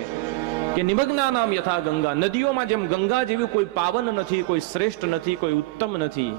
કે નિમગ્નાનામ યથા ગંગા, નદીઓમાં જેમ ગંગા જેવી કોઈ પાવન નથી, કોઈ શ્રેષ્ઠ નથી, કોઈ ઉત્તમ નથી.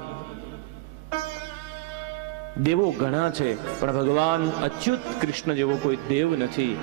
દેવો ઘણા છે પણ ભગવાન અચ્યુત કૃષ્ણ જેવો કોઈ દેવ નથી.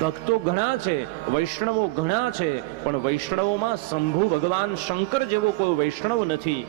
ભક્તો ઘણા છે, વૈષ્ણવો ઘણા છે પણ વૈષ્ણવોમાં શંભુ ભગવાન શંકર જેવો કોઈ વૈષ્ણવ નથી.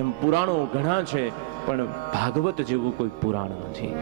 એમ પુરાણો ઘણા છે પણ ભાગવત જેવું કોઈ પુરાણ નથી.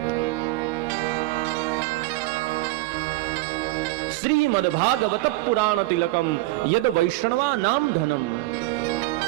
શ્રીમદ ભાગવત પુરાણ તિલકમ યદ વૈષ્ણવા નામ ધનમ.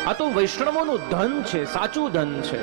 આ તો વૈષ્ણવોનું ધન છે, સાચું ધન છે.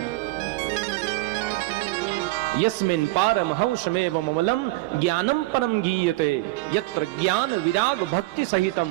યસ્મિન પારમહંસમેવ મમલમ જ્ઞાનમ પરમ ગીયતે યત્ર જ્ઞાન વિરાગ ભક્તિ સહિતમ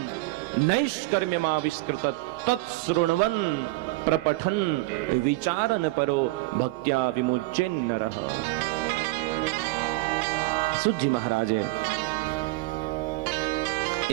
નૈષ્કર્મ્યમાં વિસ્કૃત તત્સૃણવન પ્રપઠન વિચારન પરો ભક્ત્યા વિમુચ્યેન્નરઃ. સુજી મહારાજે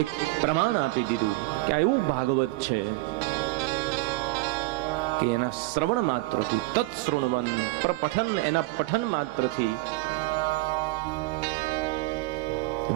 એક પ્રમાણ આપી દીધું કે આ એવું ભાગવત છે કે એના શ્રવણ માત્રથી, તત્સૃણવન પ્રપઠન, એના પઠન માત્રથી,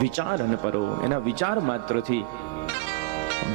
વિચારન પરો, એના વિચાર માત્રથી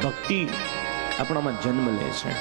ભક્તિ આપણામાં જન્મ લે છે.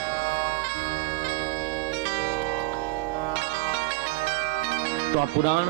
તો આ પુરાણ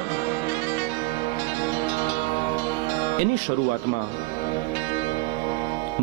એની શરૂઆતમાં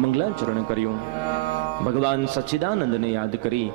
મંગલાચરણ કર્યું. ભગવાન સચ્ચિદાનંદને યાદ કરી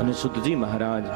અને સુતજી મહારાજ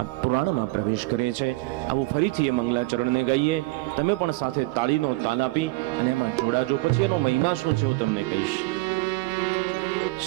આ પુરાણમાં પ્રવેશ કરે છે. આવું ફરીથી એ મંગલાચરણને ગાઈએ. તમે પણ સાથે તાળીનો તાલ આપી અને એમાં જોડાજો. પછી એનો મહિમા શું છે હું તમને કહીશ.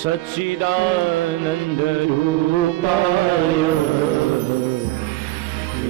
સચ્ચિદાનંદ રૂપાય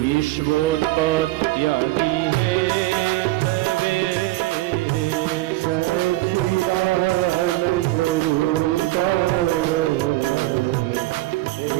વિશ્વોત્પત્યાદિ હેતવે સચ્ચિદાનંદ રૂપાય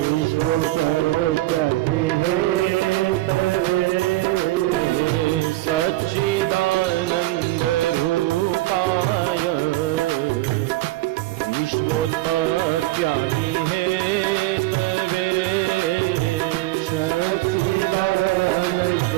વિશ્વોત્પત્યાદિ હેતવે સચ્ચિદાનંદ રૂપાય વિશ્વોત્પત્યાદિ હેતવે સચ્ચિદાનંદ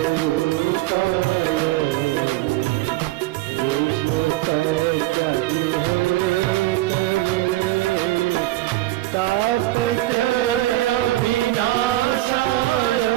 રૂપાય વિશ્વોત્પત્યાદિ હેતવે તાપત્રય વિનાશાય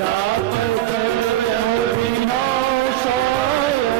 તાપત્રય વિનાશાય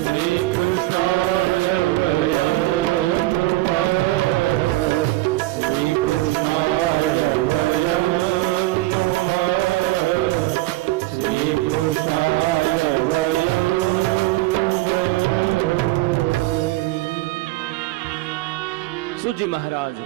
શ્રી કૃષ્ણાય વયં નમઃ શ્રી કૃષ્ણાય વયં નમઃ શ્રી કૃષ્ણાય વયં નમઃ. સુજી મહારાજ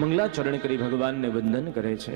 મંગલાચરણ કરી ભગવાનને વંદન કરે છે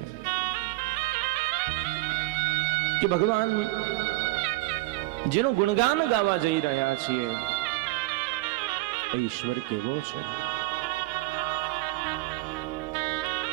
કે ભગવાન જેનો ગુણગાન ગાવા જઈ રહ્યા છીએ એ ઈશ્વર કેવો છે.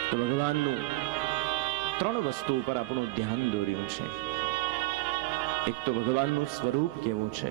તો ભગવાનનું ત્રણ વસ્તુ ઉપર આપણું ધ્યાન દોર્યું છે. એક તો ભગવાનનું સ્વરૂપ કેવું છે,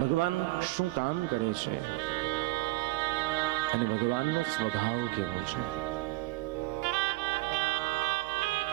ભગવાન શું કામ કરે છે અને ભગવાનનો સ્વભાવ કેવો છે.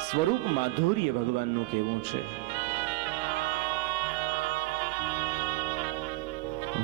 સ્વરૂપ માધુર્ય ભગવાનનું કેવું છે,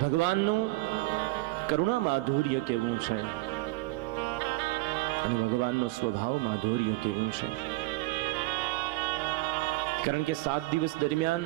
ભગવાનનું કરુણા માધુર્ય કેવું છે અને ભગવાનનો સ્વભાવ માધુર્ય કેવું છે. કારણ કે 7 દિવસ દરમિયાન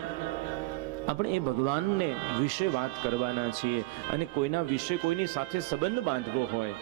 આપણે એ ભગવાનને વિશે વાત કરવાના છીએ અને કોઈના વિશે કોઈની સાથે સંબંધ બાંધવો હોય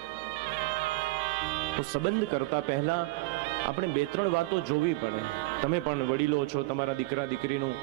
તો સંબંધ કરતા પહેલા આપણે 2-3 વાતો જોવી પડે. તમે પણ વડીલો છો, તમારા દીકરા દીકરીનું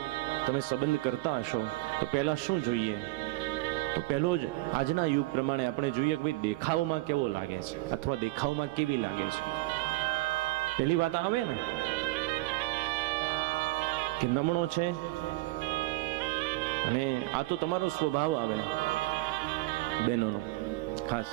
તમે સંબંધ કરતા હશો તો પહેલા શું જોઈએ? તો પહેલો જ આજના યુગ પ્રમાણે આપણે જોઈએ કે ભાઈ દેખાવમાં કેવો લાગે છે અથવા દેખાવમાં કેવી લાગે છે. પહેલી વાત આવે ને કે નમણો છે અને આ તો તમારો સ્વભાવ આવે બહેનોનો. ખાસ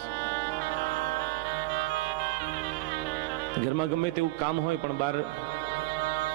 ઘરમાં ગમે તેવું કામ હોય પણ બહાર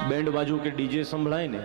બેન્ડ બાજુ કે ડીજે સંભળાય ને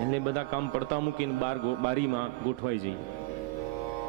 એટલે બધા કામ પડતા મૂકીને બહાર બારીમાં ગોઠવાઈ જઈએ.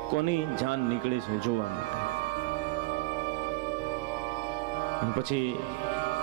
કોની જાન નીકળે છે જોવા માટે. અને પછી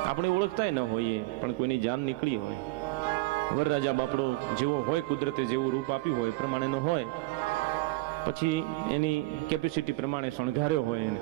આપણે ઓળખતા ન હોઈએ પણ કોઈની જાન નીકળી હોય. વરરાજા બાપડો જેવો હોય, કુદરતે જેવું રૂપ આપ્યું હોય પ્રમાણેનો હોય, પછી એની કેપેસિટી પ્રમાણે શણગાર્યો હોય એને.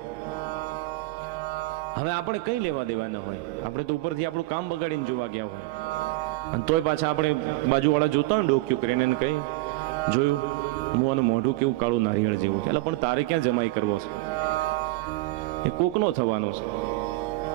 હવે આપણે કઈ લેવા દેવા ન હોય, આપણે તો ઉપરથી આપણું કામ બગાડીને જોવા ગયા હોય અને તોય પાછા આપણે બાજુવાળા જોતા હોય ડોક્યું કરીને એને કઈ જોયું મોંનું મોઢું કેવું કાળું નારિયેળ જેવું છે. એટલે પણ તારે ક્યાં જમાઈ કરવો છે? એ કોકનો થવાનો છે,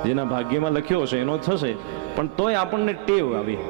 જેના ભાગ્યમાં લખ્યો છે એનો થશે. પણ તોય આપણને ટેવ આવી.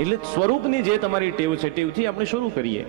એટલે સ્વરૂપની જે તમારી ટેવ છે ટેવથી આપણે શરૂ કરીએ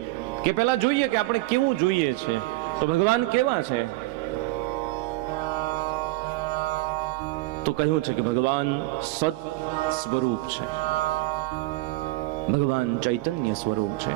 કે પહેલા જોઈએ કે આપણે કેવું જોઈએ છે. તો ભગવાન કેવા છે? તો કહ્યું છે કે ભગવાન સત સ્વરૂપ છે, ભગવાન ચૈતન્ય સ્વરૂપ છે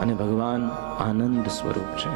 અને ભગવાન આનંદ સ્વરૂપ છે.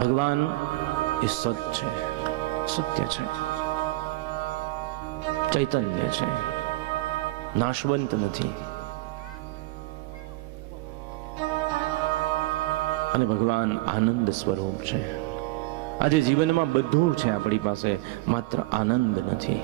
ભગવાન એ સત છે, સત્ય છે, ચૈતન્ય છે, નાશવંત નથી. અને ભગવાન આનંદ સ્વરૂપ છે. આજે જીવનમાં બધું છે આપણી પાસે, માત્ર આનંદ નથી.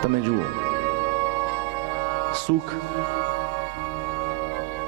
તમે જુઓ, સુખ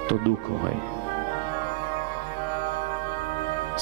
તો દુઃખ હોય,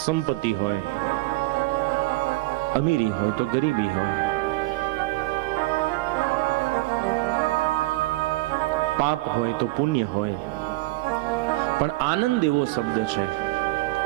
સંપત્તિ હોય, અમીરી હોય તો ગરીબી હોય, પાપ હોય તો પુણ્ય હોય, પણ આનંદ એવો શબ્દ છે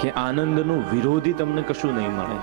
કે આનંદનો વિરોધી તમને કશું નહીં મળે.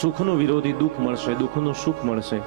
સુખનો વિરોધી દુઃખ મળશે, દુઃખનું સુખ મળશે,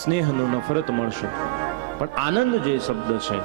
સ્નેહનો નફરત મળશે, પણ આનંદ જે શબ્દ છે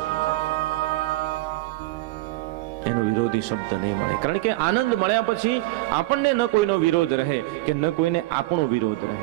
એનો વિરોધી શબ્દ નહીં મળે. કારણ કે આનંદ મળ્યા પછી આપણને ન કોઈનો વિરોધ રહે કે ન કોઈને આપણો વિરોધ રહે.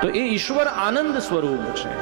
તો એ ઈશ્વર આનંદ સ્વરૂપ છે.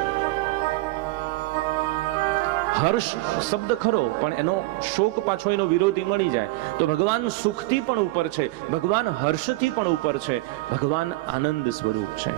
હર્ષ શબ્દ ખરો, પણ એનો શોક પાછો એનો વિરોધી મળી જાય. તો ભગવાન સુખથી પણ ઉપર છે, ભગવાન હર્ષથી પણ ઉપર છે, ભગવાન આનંદ સ્વરૂપ છે.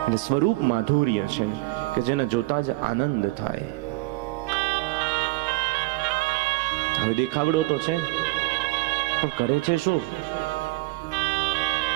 એટલે સ્વરૂપ માધુર્ય છે કે જેને જોતા જ આનંદ થાય. હવે દેખાવડો તો છે, પણ કરે છે શું?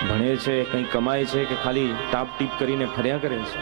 ભણે છે, કંઈ કમાય છે કે ખાલી ટાપ ટીપ કરીને ફર્યા કરે છે?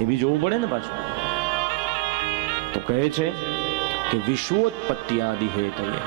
એ બી જોવું પડે ને પાછું. તો કહે છે કે વિશ્વોત્પત્તિ આદિ હેતવે,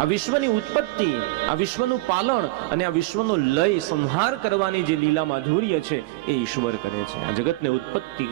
આ વિશ્વની ઉત્પત્તિ, આ વિશ્વનું પાલન અને આ વિશ્વનો લય સંહાર કરવાની જે લીલા માધુર્ય છે એ ઈશ્વર કરે છે. આ જગતને ઉત્પત્તિ,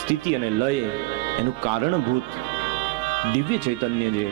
સ્થિતિ અને લય એનું કારણભૂત દિવ્ય ચૈતન્ય જે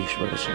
ઈશ્વર છે.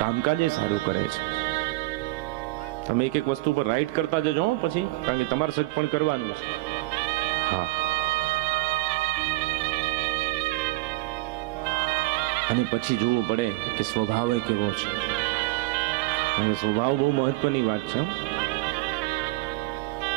કામકાજ એ સારું કરે છે. તમે એક એક વસ્તુ પર રાઈટ કરતા જજો પછી, કારણ કે તમારે સજ પણ કરવાનું છે. હા, અને પછી જોવું પડે કે સ્વભાવ કેવો છે. અને સ્વભાવ બહુ મહત્વની વાત છે.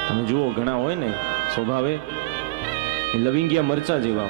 તમે જુઓ, ઘણા હોય ને સ્વભાવે લવિંગિયા મરચા જેવા,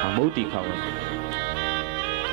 હા, બહુ તીખા હોય.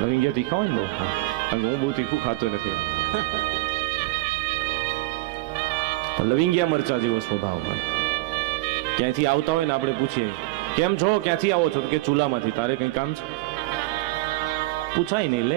લવિંગિયા તીખા હોય ને બહુ. હા, કારણ કે હું બહુ તીખું ખાતો નથી. લવિંગિયા મરચા જેવો સ્વભાવ હોય. ક્યાંથી આવતા હોય ને આપણે પૂછીએ, કેમ છો, ક્યાંથી આવો છો? તો કે ચૂલામાંથી. તારે કઈ કામ છે? પૂછાય નહીં. લે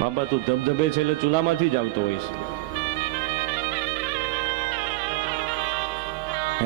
બાબા, તું ધબધબે છે એટલે ચૂલામાંથી જ આવતો હોઈશ.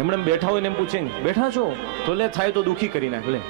એમણે બેઠા હોય ને એમ પૂછે, બેઠા છો? તો લે, થાય તો દુખી કરી નાખ. લે,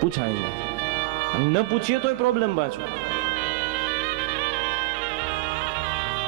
પૂછાય નહીં. ન પૂછીએ તો પ્રોબ્લેમ પાછો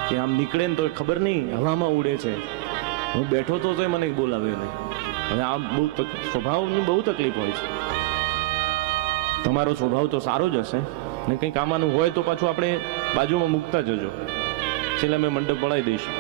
કે આમ નીકળે ને તો ખબર નહીં હવામાં ઉડે છે. હું બેઠો તો મને બોલાવ્યો નહીં. હવે આ બહુ સ્વભાવની બહુ તકલીફ હોય છે. તમારો સ્વભાવ તો સારો જ હશે ને, કંઈક આમાંનું હોય તો પાછું આપણે બાજુમાં મૂકતા જજો. છેલ્લે મેં મંડપ બનાવી દઈશું.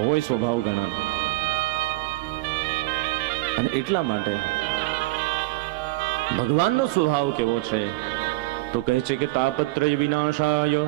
હોય સ્વભાવ ઘણા. અને એટલા માટે ભગવાનનો સ્વભાવ કેવો છે તો કહે છે કે તાપત્રય વિનાશાય,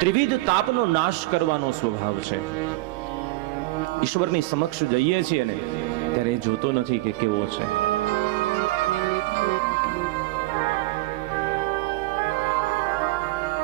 ત્રિવિધ તાપનો નાશ કરવાનો સ્વભાવ છે. ઈશ્વરની સમક્ષ જઈએ છીએ ને ત્યારે એ જોતો નથી કે કેવો છે.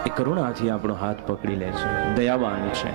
એ કરુણાથી આપણો હાથ પકડી લે છે, દયાવાન છે.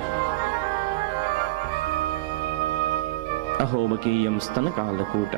અહો બકીયમ સ્તનકાલકૂટ.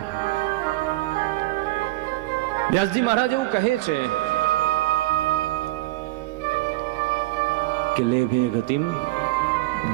વ્યાસજી મહારાજ એવું કહે છે કે લેભે ગતિમ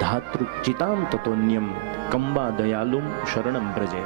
ધાતૃચિતામ તતોન્યમ કંબા દયાલુમ શરણમ પ્રજે.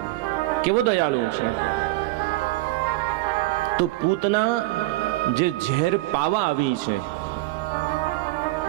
કેવો દયાળુ છે? તો પૂતના જે ઝેર પાવા આવી છે,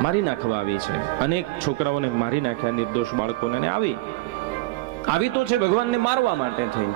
મારી નાખવા આવી છે, અનેક છોકરાઓને મારી નાખ્યા, નિર્દોષ બાળકોને આવી તો છે ભગવાનને મારવા માટે થઈ,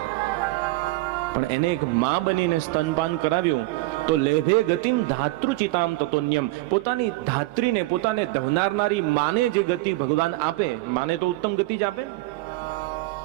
પણ એને એક માં બનીને સ્તનપાન કરાવ્યું. તો લેભે ગતિમ ધાતૃચિતામ તતોન્યમ, પોતાની ધાત્રીને, પોતાને ધવનારનારી માને જે ગતિ ભગવાન આપે, માને તો ઉત્તમ ગતિ જ આપે,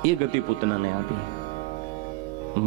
એ ગતિ પૂતનાને આપી,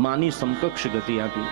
માની સમકક્ષ ગતિ આપી.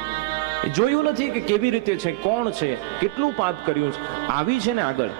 જોયું નથી કે કેવી રીતે છે, કોણ છે, કેટલું પાપ કર્યું છે, આવી છે ને આગળ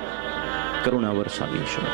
કરુણા વર્ષાવી ઈશ્વર.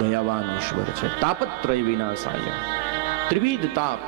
દયાવાન ઈશ્વર છે. તાપત્રય વિનાશાય, ત્રિવિધ તાપ,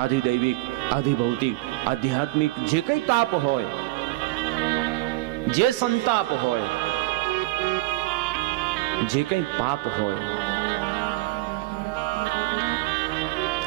આધિદૈવિક, આધિભૌતિક, આધ્યાત્મિક, જે કઈ તાપ હોય, જે સંતાપ હોય, જે કઈ પાપ હોય,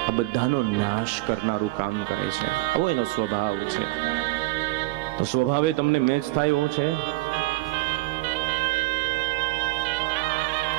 આ બધાનો નાશ કરનારું કામ કરે છે. આવો એનો સ્વભાવ છે. તો સ્વભાવે તમને મેચ થાય એવો છે.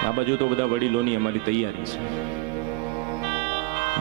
આ બાજુ તો બધા વડીલોની અમારી તૈયારી છે.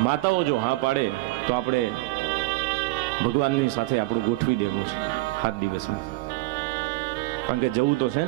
માતાઓ જો હા પાડે તો આપણે ભગવાનની સાથે આપણું ગોઠવી દેવું છે 7 દિવસમાં. કારણ કે જવું તો છે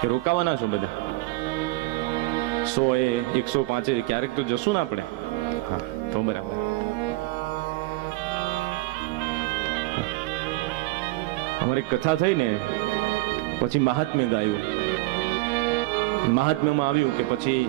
કે રોકાવાના છો બધા? 100 105 ક્યારેક તો જશું ને આપણે. હા તો બરાબર. અમારી કથા થઈ ને પછી મહાત્મ્ય ગાયું. મહાત્મ્યમાં આવ્યું કે પછી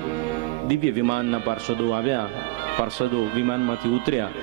દિવ્ય વિમાનના પાર્ષદો આવ્યા. પાર્ષદો વિમાનમાંથી ઉતર્યા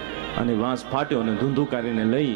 અને વાંસ ફાટ્યો અને ધૂંધુકારીને લઈ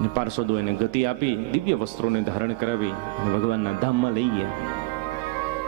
ને પાર્ષદો એને ગતિ આપી, દિવ્ય વસ્ત્રોને ધારણ કરાવી અને ભગવાનના ધામમાં લઈ ગયા.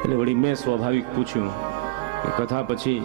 એટલે વળી મેં સ્વાભાવિક પૂછ્યું કે કથા પછી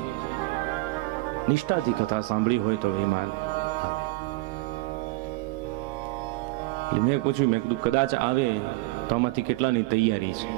નિષ્ઠાથી કથા સાંભળી હોય તો વિમાન. એટલે મેં પૂછ્યું, મેં કીધું કદાચ આવે તો આમાંથી કેટલાની તૈયારી છે?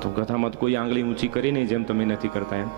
તો કથામાં તો કોઈ આંગળી ઊંચી કરી નહીં, જેમ તમે નથી કરતા એમ.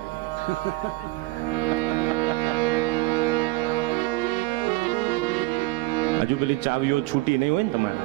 હજુ પેલી ચાવીઓ છૂટી નહીં હોય ને તમારે,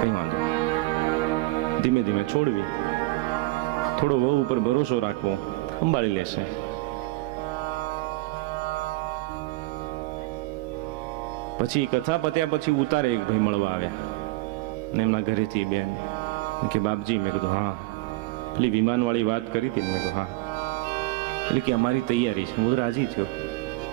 કઈ વાંધો. ધીમે ધીમે છોડવી, થોડો વહુ ઉપર ભરોસો રાખવો, સંભાળી લેશે. પછી કથા પત્યા પછી ઉતારે એક ભાઈ મળવા આવ્યા ને એમના ઘરેથી બેન કે બાપજી. મેં કીધું હા. પેલી વિમાન વાળી વાત કરી હતી ને? મેં કીધું હા. એટલે કે અમારી તૈયારી છે. હું રાજી થયો.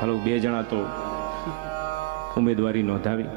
હાલો 2 જણા તો ઉમેદવારી નોંધાવી.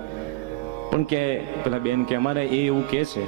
પણ કે પેલા બેન કે અમારે એ એવું કહે છે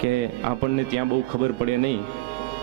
કે આપણને ત્યાં બહુ ખબર પડે નહીં,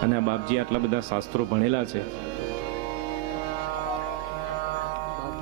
અને આ બાપજી આટલા બધા શાસ્ત્રો ભણેલા છે,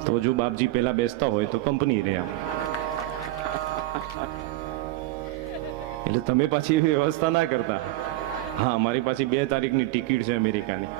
તો જો બાપજી પેલા બેસતા હોય તો કંપની રહ્યા. એટલે તમે પાછી એવી વ્યવસ્થા ના કરતા. હા, મારી પાછી 2 તારીખની ટિકિટ છે અમેરિકાની.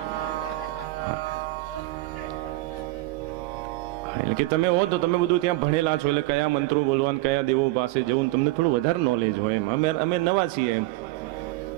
એટલે કે તમે હો તો તમે બધું ત્યાં ભણેલા છો, એટલે કયા મંત્રો બોલવાનું, કયા દેવો પાસે જવું, તમને થોડું વધારે નોલેજ હોય એમ. અમે નવા છીએ એમ.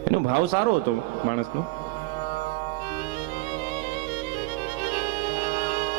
એનો ભાવ સારો હતો માણસનો.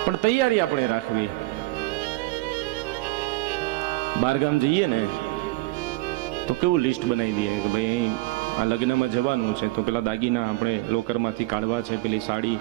પણ તૈયારી આપણે રાખવી. બહારગામ જઈએ ને તો કેવું લિસ્ટ બનાવી દઈએ કે ભાઈ આ લગ્નમાં જવાનું છે તો પેલા દાગીના આપણે લોકરમાંથી કાઢવા છે, પેલી સાડી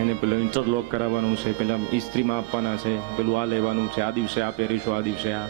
એને પેલું ઇન્ટરલોક કરાવવાનું છે, પેલા ઇસ્ત્રીમાં આપવાના છે, પેલું આ લેવાનું છે, આ દિવસે આ પહેરીશું, આ દિવસે આ,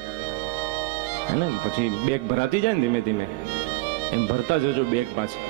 હે ને. પછી બેગ ભરાતી જાય ને ધીમે ધીમે, એમ ભરતા જજો બેગ પાછી.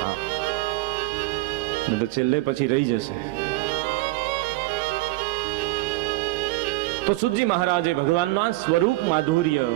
હા, તો છેલ્લે પછી રહી જશે. તો સુતજી મહારાજે ભગવાનનું આ સ્વરૂપ માધુર્ય,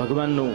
ભગવાનનું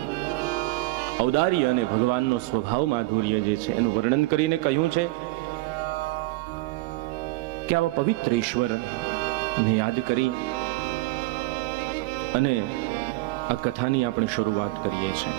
ઔદાર્ય અને ભગવાનનો સ્વભાવ માધુર્ય જે છે એનું વર્ણન કરીને કહ્યું છે કે આવા પવિત્ર ઈશ્વરને યાદ કરી અને આ કથાની આપણે શરૂઆત કરીએ છીએ.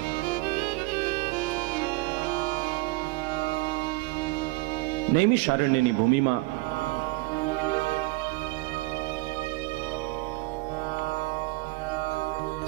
નૈમિષારણ્યની ભૂમિમાં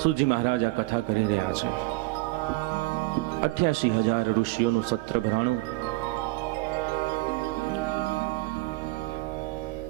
સુતજી મહારાજ આ કથા કરી રહ્યા છે. 88,000 ઋષિઓનું સત્ર ભરાણું.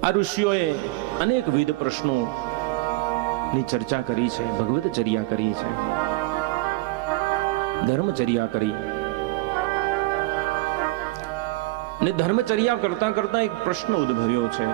આ ઋષિઓએ અનેકવિધ પ્રશ્નોની ચર્ચા કરી છે, ભગવતચર્યા કરી છે, ધર્મચર્યા કરી. ને ધર્મચર્યા કરતા કરતા એક પ્રશ્ન ઉદ્ભવ્યો છે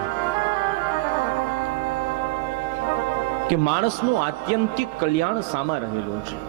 કે માણસનું આત્યંતિક કલ્યાણ શામાં રહેલું છે?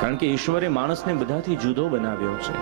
કારણ કે ઈશ્વરે માણસને બધાથી જુદો બનાવ્યો છે.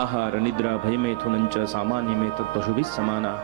આહાર નિદ્રા ભય મૈથુનંચ સામાન્ય મેં પશુભિ સમાના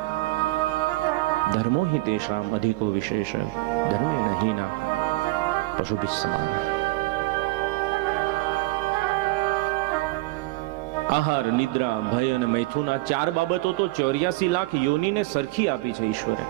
ધર્મો હિ તેષામ અધિકો વિશેષ ધર્મેણ હીના પશુભિ સમાના. આહાર નિદ્રા ભય અને મૈથુન, આ 4 બાબતો તો 84 લાખ યોનીને સરખી આપી છે ઈશ્વરે.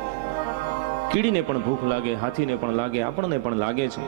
કીડીને પણ ભૂખ લાગે, હાથીને પણ લાગે, આપણને પણ લાગે છે.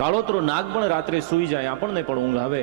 કાળોતરો નાગ પણ રાત્રે સૂઈ જાય, આપણને પણ ઊંઘ આવે.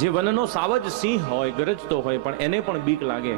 જે વનનો સાવજ સિંહ હોય, ગરજતો હોય, પણ એને પણ બીક લાગે,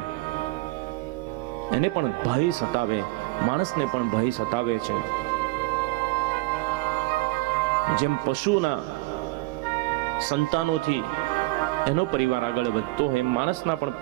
એને પણ ભય સતાવે, માણસને પણ ભય સતાવે છે. જેમ પશુના સંતાનોથી એનો પરિવાર આગળ વધતો હોય, માણસના પણ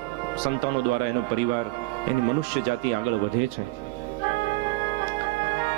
સંતાનો દ્વારા એનો પરિવાર, એની મનુષ્ય જાતિ આગળ વધે છે.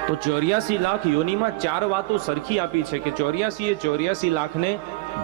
તો 84 લાખ યોનિમાં 4 વાતો સરખી આપી છે કે 84 લાખને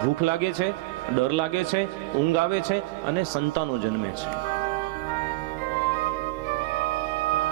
ભૂખ લાગે છે, ડર લાગે છે, ઊંઘ આવે છે અને સંતાનો જન્મે છે.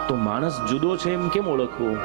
તો માણસ જુદો છે એમ કેમ ઓળખવું?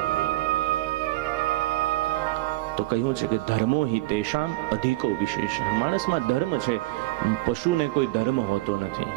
તો કહ્યું છે કે ધર્મો હિ તેષામ અધિકો વિશેષ. માણસમાં ધર્મ છે, પશુને કોઈ ધર્મ હોતો નથી.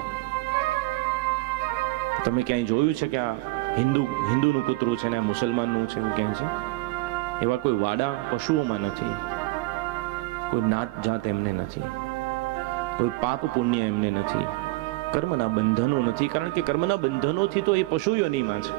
તમે ક્યાંય જોયું છે કે આ હિન્દુનું કૂતરું છે ને આ મુસલમાનનું છે એવું ક્યાંય છે? એવા કોઈ વાડા પશુઓમાં નથી. કોઈ નાત જાત એમને નથી, કોઈ પાપ પુણ્ય એમને નથી, કર્મના બંધનો નથી. કારણ કે કર્મના બંધનોથી તો એ પશુ યોનિમાં છે.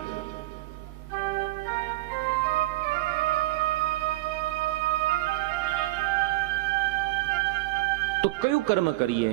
તો કયું કર્મ કરીએ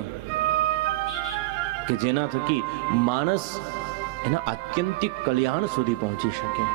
કે જેના થકી માણસ એના આત્યંતિક કલ્યાણ સુધી પહોંચી શકે?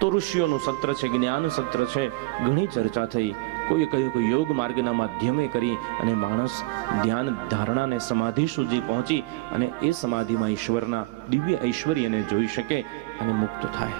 તો ઋષિઓનું સત્ર છે, જ્ઞાન સત્ર છે, ઘણી ચર્ચા થઈ. કોઈ કહ્યું કે યોગ માર્ગના માધ્યમે કરી અને માણસ ધ્યાન ધારણા ને સમાધિ સુધી પહોંચી અને એ સમાધિમાં ઈશ્વરના દિવ્ય ઐશ્વર્યને જોઈ શકે અને મુક્ત થાય.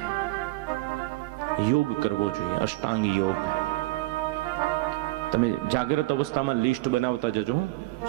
યોગ કરવો જોઈએ, અષ્ટાંગ યોગ. તમે જાગ્રત અવસ્થામાં લિસ્ટ બનાવતા જજો.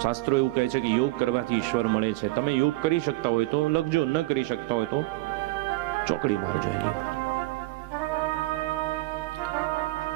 શાસ્ત્રો એવું કહે છે કે યોગ કરવાથી ઈશ્વર મળે છે. તમે યોગ કરી શકતા હોય તો લખજો, ન કરી શકતા હોય તો ચોકડી મારજો.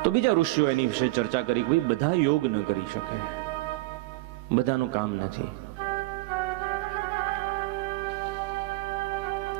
તો બીજા ઋષિઓ એની વિશે ચર્ચા કરી કે બધા યોગ ન કરી શકે, બધાનું કામ નથી.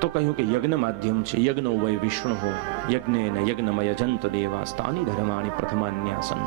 તો કહ્યું કે યજ્ઞ માધ્યમ છે. યજ્ઞો વય વિષ્ણુ હો યજ્ઞે ન યજ્ઞમય જંત દેવા સ્થાની ધર્માણી પ્રથમાન્યાસન.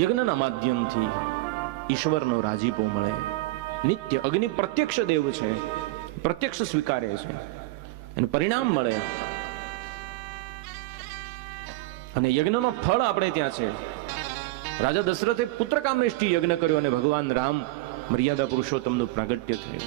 યજ્ઞના માધ્યમથી ઈશ્વરનો રાજીપો મળે. નિત્ય અગ્નિ પ્રત્યક્ષ દેવ છે, પ્રત્યક્ષ સ્વીકારે છે, એનું પરિણામ મળે. અને યજ્ઞનો ફળ આપણે ત્યાં છે. રાજા દશરથે પુત્ર કામેષ્ટી યજ્ઞ કર્યો અને ભગવાન રામ મર્યાદા પુરુષોત્તમનું પ્રાગટ્ય થયું.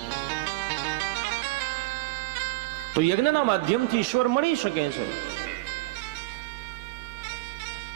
તો યજ્ઞના માધ્યમથી ઈશ્વર મળી શકે છે.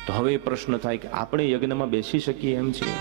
તો હવે એ પ્રશ્ન થાય કે આપણે યજ્ઞમાં બેસી શકીએ એમ છીએ?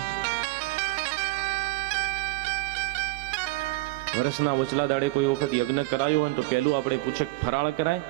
વર્ષના વચલા દાડે કોઈ વખત યજ્ઞ કરાયો હોય તો પહેલું આપણે પૂછે ફરાળ કરાય,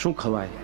શું ખવાય?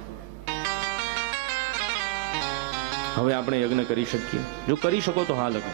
હવે આપણે યજ્ઞ કરી શકીએ? જો કરી શકો તો હા લખો.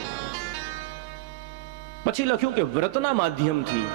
પછી લખ્યું કે વ્રતના માધ્યમથી,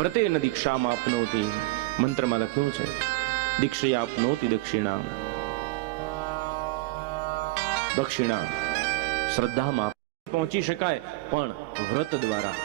વ્રતે ન દીક્ષામાં આપનોતી, મંત્રમાં લખ્યું છે દીક્ષા આપનોતી દક્ષિણા. દક્ષિણા શ્રદ્ધામાં પહોંચી શકાય પણ વ્રત દ્વારા.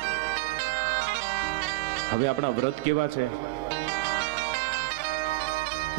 હવે આપણા વ્રત કેવા છે?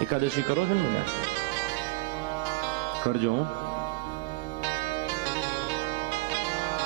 એકાદશી કરો છો ને બધા? કરજો.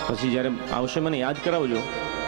પછી જયારે આવશે મને યાદ કરાવજો,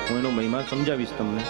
હું એનો મહિમા સમજાવીશ તમને.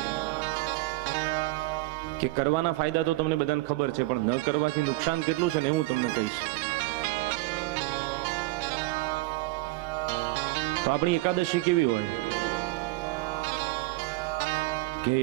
કે કરવાના ફાયદા તો તમને બધાને ખબર છે, પણ ન કરવાથી નુકસાન કેટલું છે ને હું તમને કહીશ. તો આપણી એકાદશી કેવી હોય કે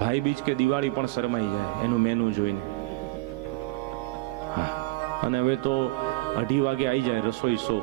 ભાઈ બીજ કે દિવાળી પણ શરમાઈ જાય એનું મેનુ જોઈને. અને હવે તો 2:30 વાગે આવી જાય રસોઈ શો,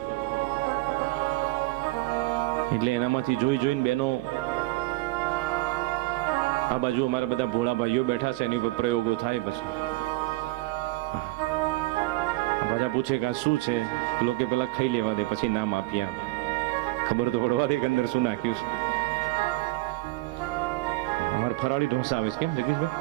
એટલે એનામાંથી જોઈ જોઈને બેનો આ બાજુ અમારા બધા ભોળા ભાઈઓ બેઠા છે એની ઉપર પ્રયોગો થાય. પછી બધા પૂછે કે આ શું છે? લોકો પેલા ખાઈ લેવા દે, પછી નામ આપ્યા. ખબર તો પડવા દે કે અંદર શું નાખ્યું છે. અમારે ફરાળી ઢોસા આવે છે. કેમ જગદીશભાઈ?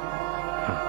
હા,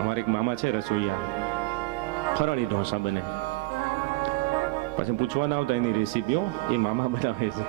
અમારે એક મામા છે રસોઈયા, ફરાળી ઢોસા બને. પછી પૂછવા ના આવતા એની રેસીપીઓ, એ મામા બનાવે છે.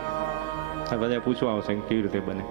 આ બધા પૂછવા આવશે કેવી રીતે બને.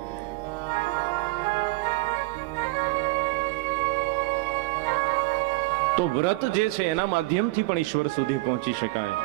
તો વ્રત જે છે એના માધ્યમથી પણ ઈશ્વર સુધી પહોંચી શકાય.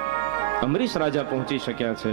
અમરીશ રાજા પહોંચી શક્યા છે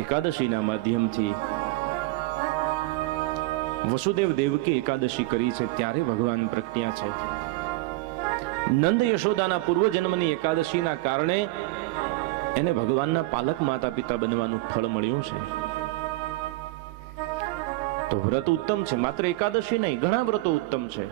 એકાદશીના માધ્યમથી. વસુદેવ દેવકી એકાદશી કરી છે ત્યારે ભગવાન પ્રજ્ઞા છે. નંદ યશોદાના પૂર્વજન્મની એકાદશીના કારણે એને ભગવાનના પાલક માતા પિતા બનવાનું ફળ મળ્યું છે. તો વ્રત ઉત્તમ છે, માત્ર એકાદશી નહીં, ઘણા વ્રતો ઉત્તમ છે,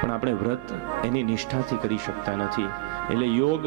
પણ આપણે વ્રત એની નિષ્ઠાથી કરી શકતા નથી. એટલે યોગ,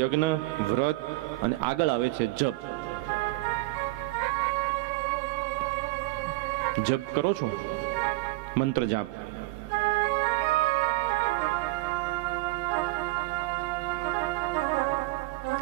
યજ્ઞ, વ્રત અને આગળ આવે છે જપ. જપ કરો છો, મંત્ર જાપ.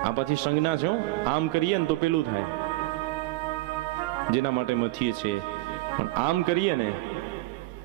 આ પછી સંજ્ઞા છે, આમ કરીએ ને તો પેલું થાય, જેના માટે મથીએ છીએ, પણ આમ કરીએ ને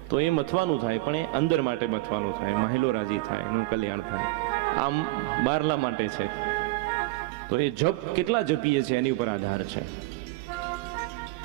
તો એ મથવાનું થાય, પણ એ અંદર માટે મથવાનું થાય, મહિલો રાજી થાય, એનું કલ્યાણ થાય. આમ બારલા માટે છે. તો એ જપ કેટલા જપીએ છે એની ઉપર આધાર છે.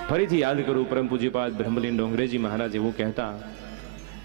ફરીથી યાદ કરું, પરમ પૂજ્યપાદ બ્રહ્મલીન ડોંગરેજી મહારાજ એવું કહેતા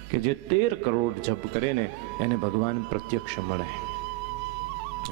કે જે 13 કરોડ જપ કરે ને એને ભગવાન પ્રત્યક્ષ મળે.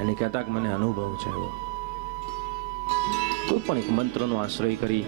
એને કહેતા કે મને અનુભવ છે એવો. કોઈ પણ એક મંત્રનો આશ્રય કરી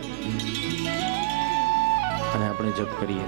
અને આપણે જપ કરીએ.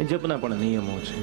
એ જપના પણ નિયમો છે,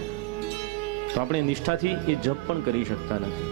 તો આપણે નિષ્ઠાથી એ જપ પણ કરી શકતા નથી.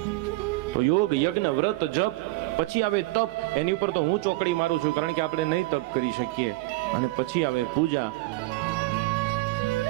તો યોગ, યજ્ઞ, વ્રત, જપ, પછી આવે તપ. એની ઉપર તો હું ચોકડી મારું છું, કારણ કે આપણે નહીં તપ કરી શકીએ. અને પછી આવે પૂજા.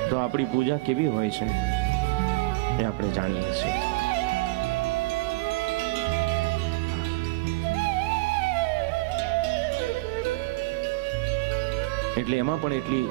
તો આપણી પૂજા કેવી હોય છે એ આપણે જાણીએ છીએ. એટલે એમાં પણ એટલી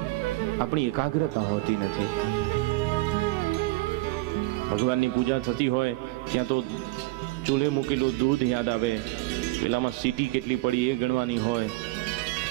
આપણી એકાગ્રતા હોતી નથી. ભગવાનની પૂજા થતી હોય ત્યાં તો ચૂલે મૂકેલું દૂધ યાદ આવે, પેલામાં સીટી કેટલી પડી એ ગણવાની હોય,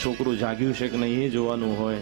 છોકરું જાગ્યું છે કે નહીં એ જોવાનું હોય.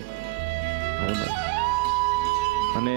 અને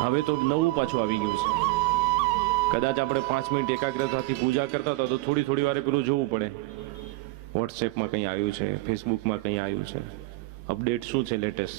હવે તો નવું પાછું આવી ગયું છે. કદાચ આપણે 5 મિનિટ એકાગ્રતાથી પૂજા કરતા હતા તો થોડી થોડી વારે પેલું જોવું પડે, વોટ્સએપમાં કંઈ આવ્યું છે, ફેસબુકમાં કંઈ આવ્યું છે, અપડેટ શું છે લેટેસ્ટ.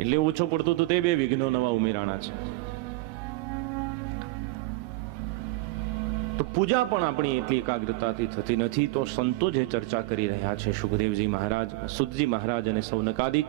એટલે ઓછો પડતું તો તે 2 વિઘ્નો નવા ઉમેરાણા છે. તો પૂજા પણ આપણી એટલી એકાગ્રતાથી થતી નથી. તો સંતો જે ચર્ચા કરી રહ્યા છે, સુખદેવજી મહારાજ, સુતજી મહારાજ અને સૌનકાદિક,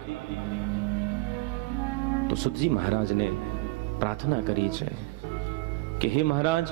તો સુતજી મહારાજને પ્રાર્થના કરી છે કે હે મહારાજ,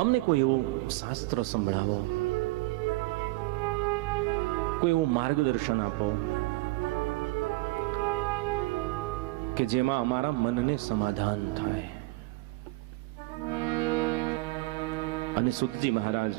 અમને કોઈ એવું શાસ્ત્ર સંભળાવો, કોઈ એવું માર્ગદર્શન આપો કે જેમાં અમારા મનને સમાધાન થાય. અને સુતજી મહારાજ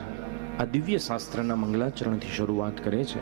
આ દિવ્ય શાસ્ત્રના મંગલાચરણથી શરૂઆત કરે છે.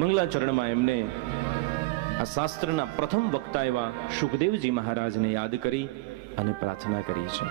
મંગલાચરણમાં એમને આ શાસ્ત્રના પ્રથમ વક્તા એવા સુખદેવજી મહારાજને યાદ કરી અને પ્રાર્થના કરી છે.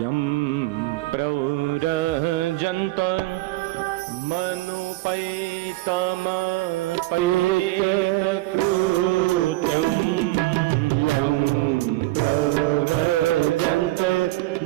યમ પ્રવ્રજંત મનુપૈતમ પૈતકૃત્યમ યમ પ્રવ્રજંત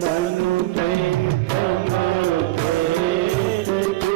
મનુપૈતમ પૈતકૃત્યમ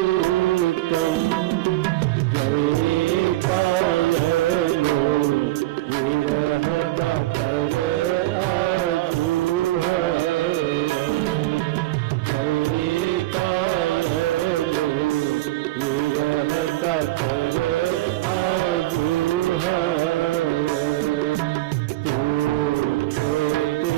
જયકાયનો વિરહદાતર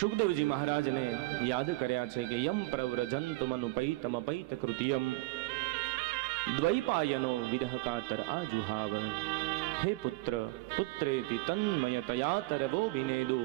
સુખદેવજી મહારાજને યાદ કર્યા છે કે યમ પ્રવ્રજંતમનુપૈતમપૈત કૃત્યમ દ્વૈપાયનો વિરહકાતર આજુહાવ. હે પુત્ર પુત્રેતિ તન્મયતયાતરવો વિનેદુ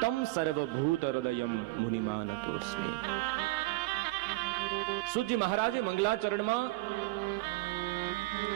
તમ સર્વભૂત હૃદયમ મુનિમાનતોસ્મિ. સુજી મહારાજે મંગલાચરણમાં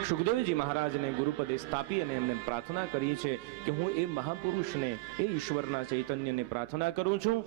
સુખદેવજી મહારાજને ગુરુપદે સ્થાપી અને એમને પ્રાર્થના કરી છે કે હું એ મહાપુરુષને, એ ઈશ્વરના ચૈતન્યને પ્રાર્થના કરું છું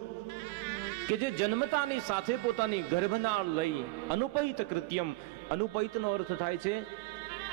કે જે જન્મતાની સાથે પોતાની ગર્ભનાળ લઈ અનુપૈત કૃત્યમ, અનુપૈતનો અર્થ થાય છે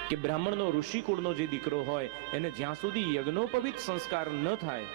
કે બ્રાહ્મણનો ઋષિકુળનો જે દીકરો હોય એને જ્યાં સુધી યજ્ઞોપવિત સંસ્કાર ન થાય,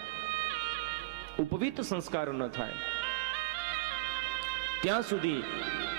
ઉપવિત સંસ્કાર ન થાય, ત્યાં સુધી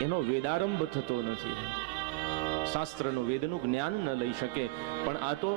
એનો વેદારંભ થતો નથી, શાસ્ત્રનું વેદનું જ્ઞાન ન લઈ શકે. પણ આ તો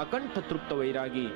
આકંઠ તૃપ્ત વૈરાગી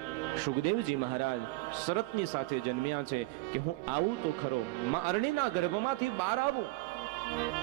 સુખદેવજી મહારાજ શરતની સાથે જન્મ્યા છે કે હું આવું તો ખરો, માં અરણીના ગર્ભમાંથી બહાર આવું,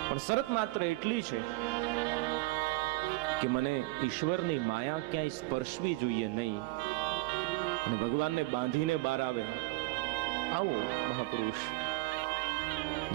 પણ શરત માત્ર એટલી છે કે મને ઈશ્વરની માયા ક્યાંય સ્પર્શવી જોઈએ નહીં, અને ભગવાનને બાંધીને બહાર આવે આવો મહાપુરુષ.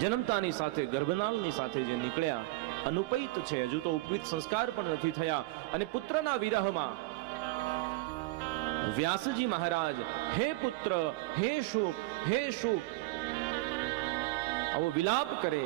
જન્મતાની સાથે ગર્ભનાળની સાથે જે નીકળ્યા અનુપૈત છે, હજુ તો ઉપવિત સંસ્કાર પણ નથી થયા, અને પુત્રના વિરહમાં વ્યાસજી મહારાજ હે પુત્ર, હે શુક, હે શુક આવો વિલાપ કરે.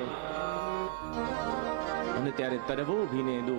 અને ત્યારે તરવો ભીને દો,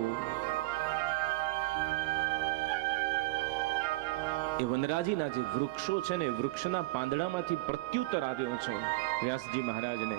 એ વનરાજીના જે વૃક્ષો છે ને, વૃક્ષના પાંદડામાંથી પ્રત્યુત્તર આવ્યો છે વ્યાસજી મહારાજને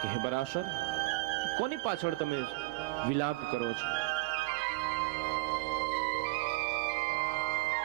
કે હે પરાશર, કોની પાછળ તમે વિલાપ કરો છો?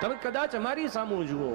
તમે કદાચ અમારી સામું જુઓ,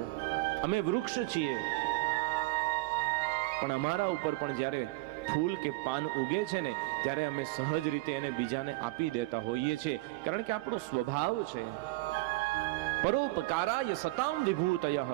અમે વૃક્ષ છીએ, પણ અમારા ઉપર પણ જ્યારે ફૂલ કે પાન ઉગે છે ને, ત્યારે અમે સહજ રીતે એને બીજાને આપી દેતા હોઈએ છીએ, કારણ કે આપણો સ્વભાવ છે. પરોપકારાય સતામ વિભૂતયઃ,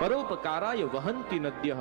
પરોપકારાય વહંતિ નદ્યઃ.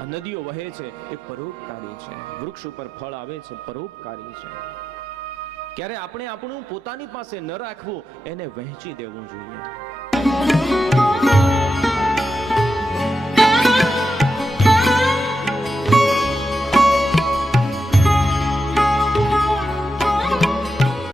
આ નદીઓ વહે છે એ પરોપકારી છે, વૃક્ષ ઉપર ફળ આવે છે પરોપકારી છે. ક્યારે આપણે આપણું પોતાની પાસે ન રાખવું, એને વહેંચી દેવું જોઈએ.